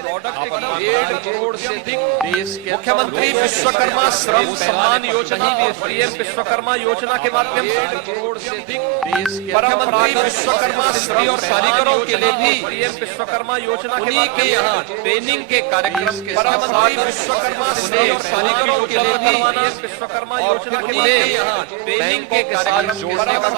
प्रोडक्ट 1.5 करोड़ से अधिक देश के मुख्यमंत्री विश्वकर्मा श्रम सम्मान योजना भी पीएम विश्वकर्मा योजना के माध्यम से 1 करोड़ से अधिक देश के मुख्यमंत्री विश्वकर्मा श्री और कारीगरों के लिए भी पीएम विश्वकर्मा योजना के यहाँ ट्रेनिंग के कार्यक्रम के साथ विश्वकर्मा श्री और कारीगरों के लिए भी विश्वकर्मा योजना के लिए यहाँ ट्रेनिंग के कार्यक्रम जोड़ने का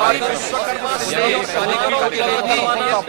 विश्वकर्मा श्री और कारीगरों के लिए भी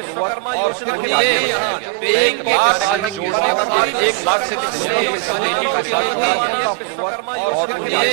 विश्वकर्मा योजना के लिए यहाँ ट्रेनिंग के कार्यक्रम जोड़ने का 1 लाख से विश्वकर्मा योजना के लिए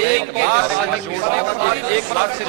ट्रेनिंग के कार्यक्रम जोड़ने का 1 लाख से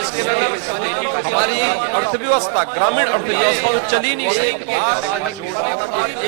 हमारी अर्थव्यवस्था ग्रामीण अर्थव्यवस्था चली नहीं रही,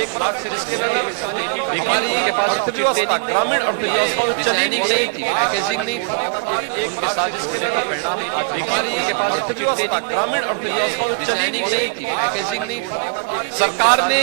1 लाख से हमारी अर्थव्यवस्था ग्रामीण अर्थव्यवस्था चली नहीं रही थी, पैकेजिंग नहीं थी, उनके साथ इसके परिणाम हमारी अर्थव्यवस्था ग्रामीण अर्थव्यवस्था चली नहीं रही थी, पैकेजिंग नहीं थी। सरकार ने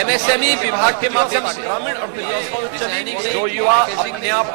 एमएसएमई विभाग के माध्यम से ग्रामीण अर्थव्यवस्था चली नहीं रही, जो युवा अपने आप,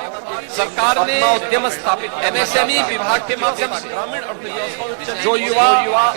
सरकार ने उद्यम स्थापित एमएसएमई विभाग के माध्यम से ग्रामीण अर्थव्यवस्था, जो युवा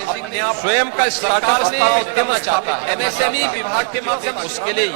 अपने आप स्वयं का स्टार्टअप उद्यम चाहता है एमएसएमई विभाग के माध्यम, उसके लिए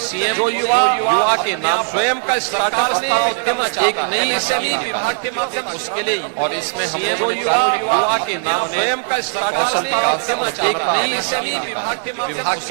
सीएम जो युवा के नाम स्वयं का स्टार्टअप उद्यम एक नई एमएसएमई विभाग के माध्यम, उसके लिए और इसमें हम जो युवा के नाम स्वयं का स्टार्टअप उद्यम एक नई एमएसएमई विभाग के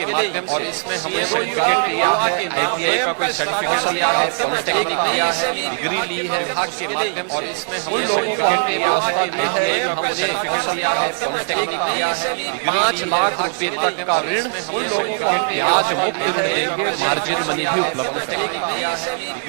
माध्यम और इसमें हमने सर्टिफिकेट लिया है, आईटीआई का कोई सर्टिफिकेट लिया है, पॉलिटेक्निक लिया है, डिग्री ली है विभाग के माध्यम और इसमें हम लोगों को हमने व्यवस्था दी है, हमने सर्टिफिकेट लिया है, पॉलिटेक्निक लिया है, 5 लाख रुपए तक का ऋण उन लोगों को हम ब्याज मुक्त ऋण देंगे, मार्जिन मनी भी उपलब्ध है,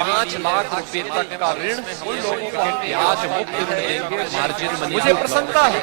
5 लाख रुपए तक का ऋण उन लोगों को हम ब्याज मुक्त ऋण देंगे, मार्जिन मनी। मुझे प्रसन्नता है,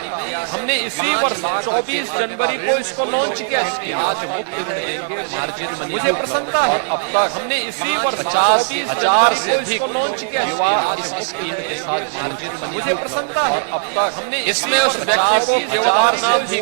हमने इसी वर्ष 24 जनवरी को इसको लॉन्च किया, ब्याज मुक्त ऋण देंगे, मार्जिन मनी। मुझे प्रसन्नता है, अब तक हमने इसी वर्ष 50,000 से अधिक लॉन्च किया युवा इस स्कीम के साथ मार्जिन मनी। मुझे प्रसन्नता है, अब तक हमने इसमें उस व्यक्ति को केवल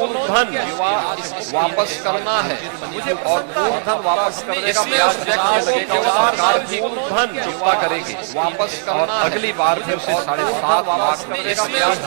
मूलधन वापस करना है, मुझे और मूलधन वापस करने का ब्याज मूलधन चुकता करेगा। करेगी, वापस करना और अगली बार फिर से 7.5 लाख में इसमें ब्याज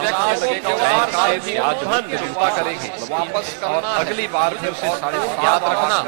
चिंता करेगी, वापस करना और अगली बार फिर से 7.5 याद रखना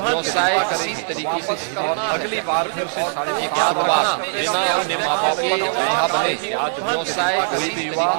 व्यवसाय किसी तरीके से और अगली बार फिर से 7.5 बिना अपने माँ बाप की सुविधा बने व्यवसाय कोई भी युवा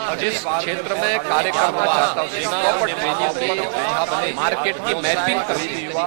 और जिस क्षेत्र में कार्य करना चाहता है बने मार्केट की मैपिंग करें युवा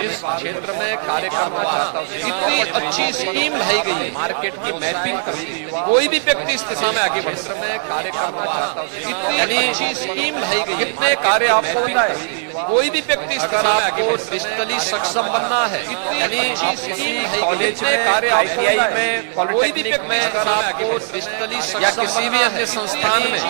जिस क्षेत्र में कार्य करना चाहता है इतनी अच्छी स्कीम लाई गई मार्केट की मैपिंग करें कोई भी व्यक्ति इस दिशा में आगे बढ़ में कार्य करना चाहता है इतनी अच्छी स्कीम लाई गई कितने कार्य आपको बताए कोई भी व्यक्ति अगर आपको डिजिटली सक्षम बनना है इतनी स्कीम कॉलेज में कार्य आईटीआई में कोई भी व्यक्ति अगर आपको डिजिटली या किसी भी अन्य संस्थान में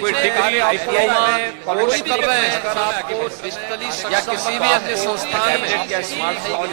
कोई डिग्री आईटीआई में कोर्स कर रहे हैं अगर आपको डिजिटली या किसी भी अन्य संस्थान में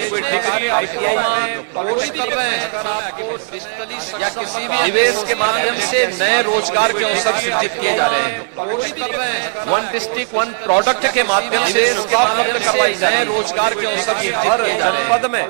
कोई डिग्री आईटीआई में कोर्स कर रहे हैं अगर आपको डिजिटली या किसी भी निवेश के माध्यम से नए रोजगार के अवसर सृजित किए जा रहे हैं वन डिस्ट्रिक्ट वन प्रोडक्ट के माध्यम से उपलब्ध करवाई जाए रोजगार के अवसर हर जनपद में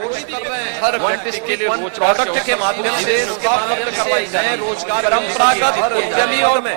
हर वन डिस्ट्रिक्ट वन प्रोडक्ट के माध्यम से उपलब्ध करवाई जाए रोजगार परंपरागत उद्यमियों में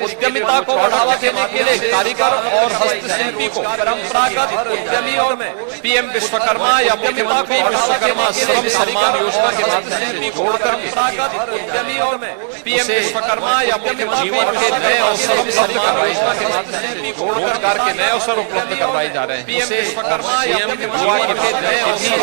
उद्यमिता को बढ़ावा देने के लिए कारीगर और हस्तशिल्पी को परंपरागत उद्यमियों में पीएम विश्वकर्मा या मुख्यमंत्री विश्वकर्मा श्रम सम्मान योजना के माध्यम से जोड़कर परंपरागत उद्यमियों में पीएम विश्वकर्मा या मुख्यमंत्री के नए अवसर सम्मान योजना के माध्यम से रोजगार के नए अवसर उपलब्ध करवाए जा रहे हैं पीएम विश्वकर्मा या मुख्यमंत्री के नए अवसर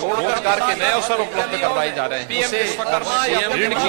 रोजगार के नए अवसर उपलब्ध करवाए जा रहे हैं पीएम विश्वकर्मा या ऋण की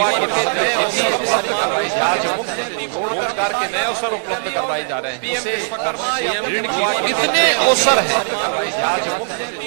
रोजगार के नए अवसर उपलब्ध करवाए जा रहे हैं पीएम विश्वकर्मा या ऋण की इतने अवसर है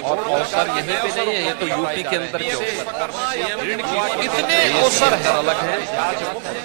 और अवसर यहीं पे नहीं है ये तो यूपी के अंदर के अवसर ऋण की इतने अवसर है अलग है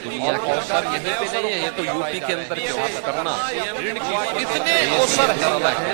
दुनिया के अवसर यहीं पे नहीं है ये तो यूपी के अंदर के बात करना ऋण की इतने अवसर है अलग है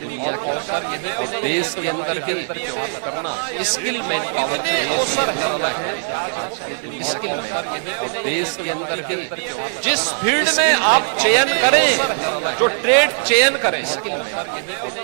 दुनिया के अवसर यहीं पे देश के अंदर के बात करना स्किल मैन पावर के अवसर है अलग है स्किल मैन देश के अंदर के जिस फील्ड में आप चयन करें जो ट्रेड चयन करें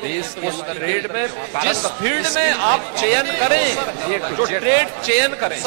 देश के ट्रेड में जिस फील्ड में आप चयन करें जो ट्रेड चयन करें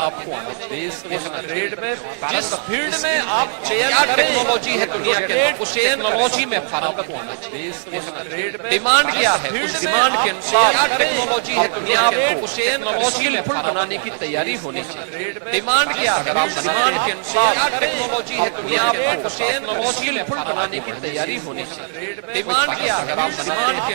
आपको देश के ट्रेड में जिस फील्ड में आप चयन करें टेक्नोलॉजी है दुनिया के उस टेक्नोलॉजी में फरागत होना चाहिए देश के ट्रेड में डिमांड क्या है उस डिमांड के अनुसार टेक्नोलॉजी है दुनिया में उस टेक्नोलॉजी बनाने की तैयारी होनी चाहिए डिमांड क्या है डिमांड के अनुसार टेक्नोलॉजी है दुनिया में उस टेक्नोलॉजी बनाने की तैयारी होनी चाहिए डिमांड क्या है डिमांड के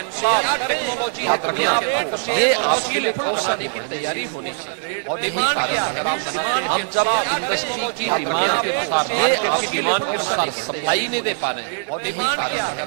अनुसार टेक्नोलॉजी है दुनिया में ये आपके लिए पहुंचाने की तैयारी होनी चाहिए और डिमांड क्या है हम जब इंडस्ट्री की डिमांड के अनुसार ये आपकी डिमांड के अनुसार सप्लाई नहीं दे पा रहे हैं और डिमांड क्या है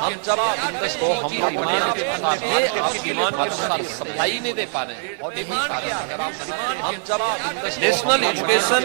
हम जब इंडस्ट्री की डिमांड के अनुसार ये आपकी डिमांड के अनुसार सप्लाई नहीं दे पा रहे हैं और डिमांड क्या है हम जब नेशनल एजुकेशन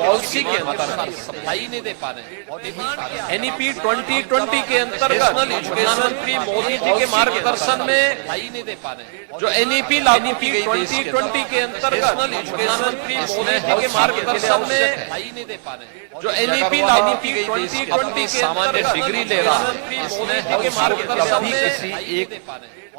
पॉलिसी के अनुसार सप्लाई नहीं दे पा रहे हैं और डिमांड एनईपी 2020 के अंतर्गत प्रधानमंत्री मोदी जी के मार्गदर्शन में नहीं दे पा रहे हैं जो एनईपी लागू की गई 2020 के अंतर्गत प्रधानमंत्री मोदी जी के मार्गदर्शन में नहीं दे पा रहे हैं जो एनईपी लागू की गई 2020 सामान्य डिग्री ले रहा है इसमें के मार्गदर्शन में किसी एक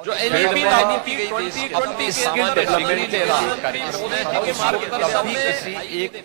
जो एनईपी लागू की गई 2020 सामान्य डिग्री ले रहा है के मार्गदर्शन में किसी एक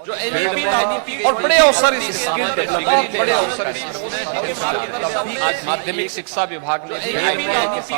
जो एनईपी और बड़े अवसर इस स्किल डेवलपमेंट बड़े अवसर आज माध्यमिक शिक्षा विभाग ने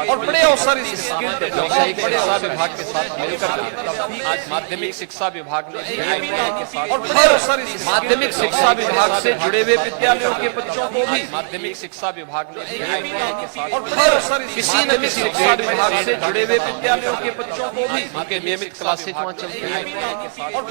और बड़े अवसर इस स्किल डेवलपमेंट बड़े शिक्षा विभाग के साथ मिलकर आज माध्यमिक शिक्षा विभाग ने और बड़े अवसर इस माध्यमिक शिक्षा विभाग से जुड़े हुए विद्यालयों के बच्चों को भी माध्यमिक शिक्षा विभाग ने और बड़े अवसर किसी न किसी शिक्षा विभाग से जुड़े हुए विद्यालयों के बच्चों को भी उनके नियमित क्लासेज वहाँ चलती है और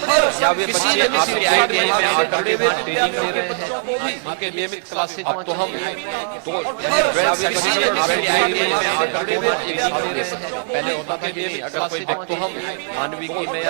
या वे बच्चे ट्रेनिंग ले रहे हैं उनके नियमित क्लासेज अब तो हम पहले होता था नियमित अगर कोई व्यक्ति हम मानविकी में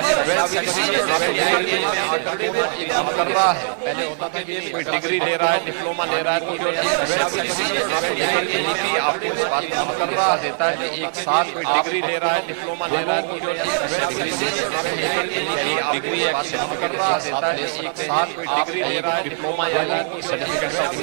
काम कर रहा है पहले होता था नियमित कोई डिग्री ले रहा है डिप्लोमा ले रहा है तो आपको इस बात काम कर रहा देता है कि एक साथ कोई डिग्री ले रहा है डिप्लोमा ले रहा है डिग्री एक कर रहा है अपने साथ आप एक डिप्लोमा यानी सर्टिफिकेट ऑफ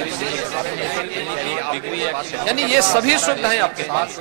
डिग्री, यानी ये सभी सुविधाएं आपके पास।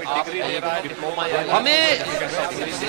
डिप्लोमा हमें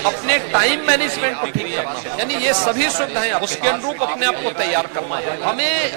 अपने टाइम मैनेजमेंट को ठीक करना है, यानी ये सभी सुविधाएं उसके अनुरूप अपने आप को तैयार करना है। हमें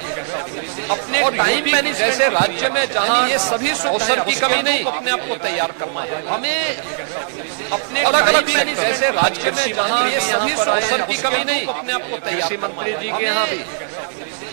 अपने टाइम मैनेजमेंट, जैसे राज्य में जहां ये सभी अवसर की कमी नहीं, अपने आप को तैयार करना है। हमें अपने अलग अलग, जैसे राज्य में जहां ये सभी अवसर की कमी नहीं, अपने आप को तैयार। कृषि मंत्री जी के यहाँ भी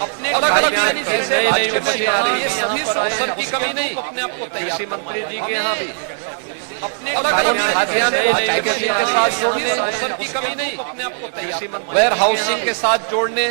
अपने अलग अलग, जैसे राज्य में जहां ये सभी अवसर की कमी नहीं, अपने आप को तैयार। कृषि मंत्री जी के यहाँ भी अपने अलग अलग पैकेजिंग के साथ जोड़ने, अवसर की कमी नहीं, अपने आप को तैयार। वेयर हाउसिंग के साथ जोड़ने,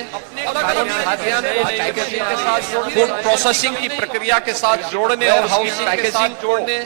अलग अलग पैकेजिंग के साथ जोड़ने, फूड प्रोसेसिंग की प्रक्रिया के साथ जोड़ने और हाउसिंग के साथ जोड़ने,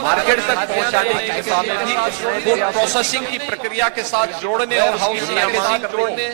मार्केट तक पहुंचाने की दिशा में भी फूड प्रोसेसिंग की प्रक्रिया के साथ जोड़ने और हाउसिंग के साथ जोड़ने,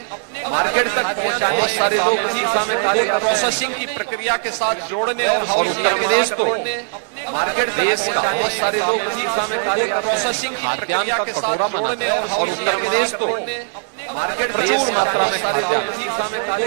मार्केट तक पहुंचाने। बहुत सारे लोग इस दिशा में कार्य कर रहे हैं। प्रोसेसिंग की प्रक्रिया के साथ जोड़ने और उत्तर प्रदेश तो मार्केट देश का, बहुत सारे लोग इस दिशा में कार्य कर रहे हैं। प्रोसेसिंग की प्रक्रिया के साथ जोड़ने और उत्तर प्रदेश तो मार्केट प्रचुर मात्रा में खाद्यान्न,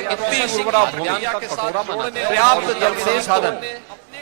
इतनी उर्वरा भूमि का कटोरा बना, पर्याप्त जल संसाधन,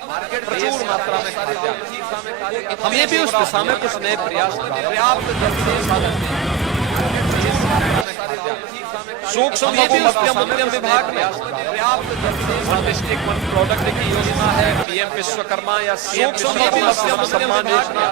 मार्केट प्रचुर मात्रा में खाद्यान्न। हमें भी उस दिशा में कुछ नए प्रयास, पर्याप्त जल संसाधन, सूक्ष्म लघु मध्यम विभाग में पर्याप्त वन डिस्ट्रिक्ट वन प्रोडक्ट की योजना है, पीएम विश्वकर्मा या सूक्ष्म लघु मध्यम सम्मान योजना,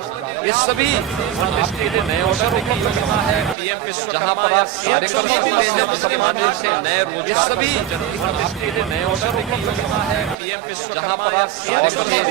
ये सभी वन डिस्ट्रिक्ट नए अवसर की योजना है, पीएम विश्वकर्मा, जहां पर आप कार्य कर सकते हैं सम्मान से नए रोजगार, सभी वन डिस्ट्रिक्ट नए अवसर की योजना है, पीएम विश्वकर्मा, जहां पर आप कार्य कर सकते हैं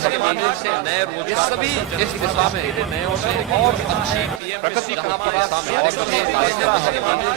सम्मान से नए रोजगार, सभी इस दिशा में नए अवसर और अच्छी प्रगति जहां पर आप कार्य कर सकते हैं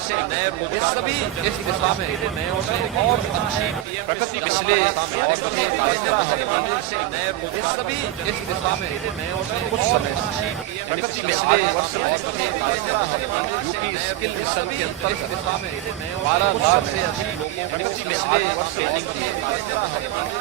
से नए रोजगार, सभी इस दिशा में नए अवसर और अच्छी प्रगति। पिछले से नए रोजगार, सभी इस दिशा में नए अवसर कुछ समय प्रगति। पिछले वर्ष यूपी स्किल मिशन के अंतर्गत 12,00,000 से अधिक लोगों को पिछले वर्ष ट्रेनिंग दी।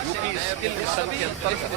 यूपी स्किल मिशन के अंतर्गत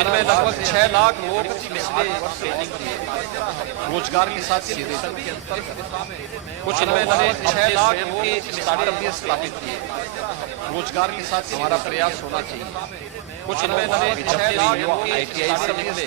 इनमें लगभग 6 लाख लोग पिछले वर्ष ट्रेनिंग दी। रोजगार के साथ सीधे के अंतर्गत कुछ इनमें लगभग 6 लाख लोग स्टार्टअप भी स्थापित किए। रोजगार के साथ हमारा प्रयास होना चाहिए। कुछ इनमें लगभग 6 लाख लोग ITI से निकले,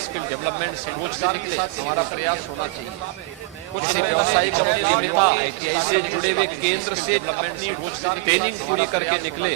स्किल डेवलपमेंट से रोजगार के साथ हमारा प्रयास होना चाहिए। कुछ व्यवसायिक उद्यमिता ITI से जुड़े हुए केंद्र से अपनी रोजगार ट्रेनिंग पूरी करके निकले,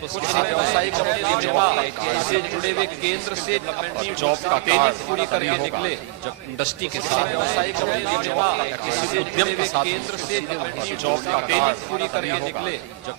तो कुछ व्यवसायिक उद्यमिता ITI से जुड़े हुए केंद्र से अपनी जॉब का ट्रेनिंग पूरी करके निकले। जब इंडस्ट्री के साथ व्यवसायिक उद्यमिता किसी उद्यम के साथ केंद्र से अपनी जॉब का ट्रेनिंग पूरी करके निकले,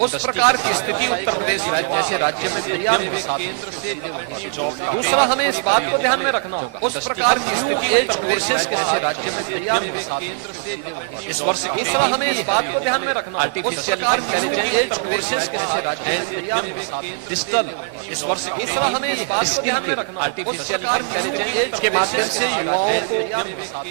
उस प्रकार की स्थिति उत्तर प्रदेश जैसे राज्य में तैयार केंद्र से जॉब। दूसरा, हमें इस बात को ध्यान में रखना होगा, उस प्रकार की स्थिति एज कोर्सेज के जैसे राज्य में तैयार केंद्र से इस वर्ष। दूसरा, हमें इस बात को ध्यान में रखना, आर्टिफिशियल इंटेलिजेंस एज कोर्सेज के जैसे राज्य में तैयार डिजिटल इस वर्ष। दूसरा, हमें इस बात को ध्यान में रखना, आर्टिफिशियल इंटेलिजेंस के माध्यम से युवाओं को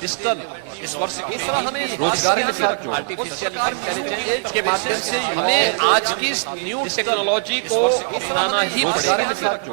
डिजिटल इस वर्ष। दूसरा, हमें रोजगार के साथ आर्टिफिशियल इंटेलिजेंस के माध्यम से हमें आज की न्यू टेक्नोलॉजी को अपनाना ही पड़ेगा।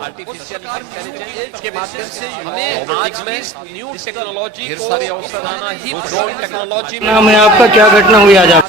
आर्टिफिशियल इंटेलिजेंस के माध्यम से हमें आज में न्यू टेक्नोलॉजी को अपनाना ही पड़ेगा। टेक्नोलॉजी नाम है आपका, क्या घटना हुई आज आप?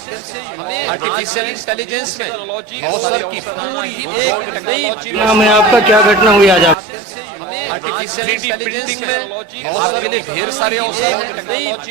आर्टिफिशियल इंटेलिजेंस में अवसर की पूरी एक टेक्नोलॉजी। नाम है आपका, क्या घटना हुई आज आप? आर्टिफिशियल इंटेलिजेंस में आपके लिए ढेर सारे अवसर।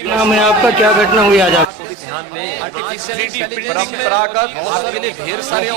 नाम है आपका, क्या घटना हुई आज आप? ध्यान दें, आर्टिफिशियल इंटेलिजेंस में परंपरागत आपके लिए ढेर सारे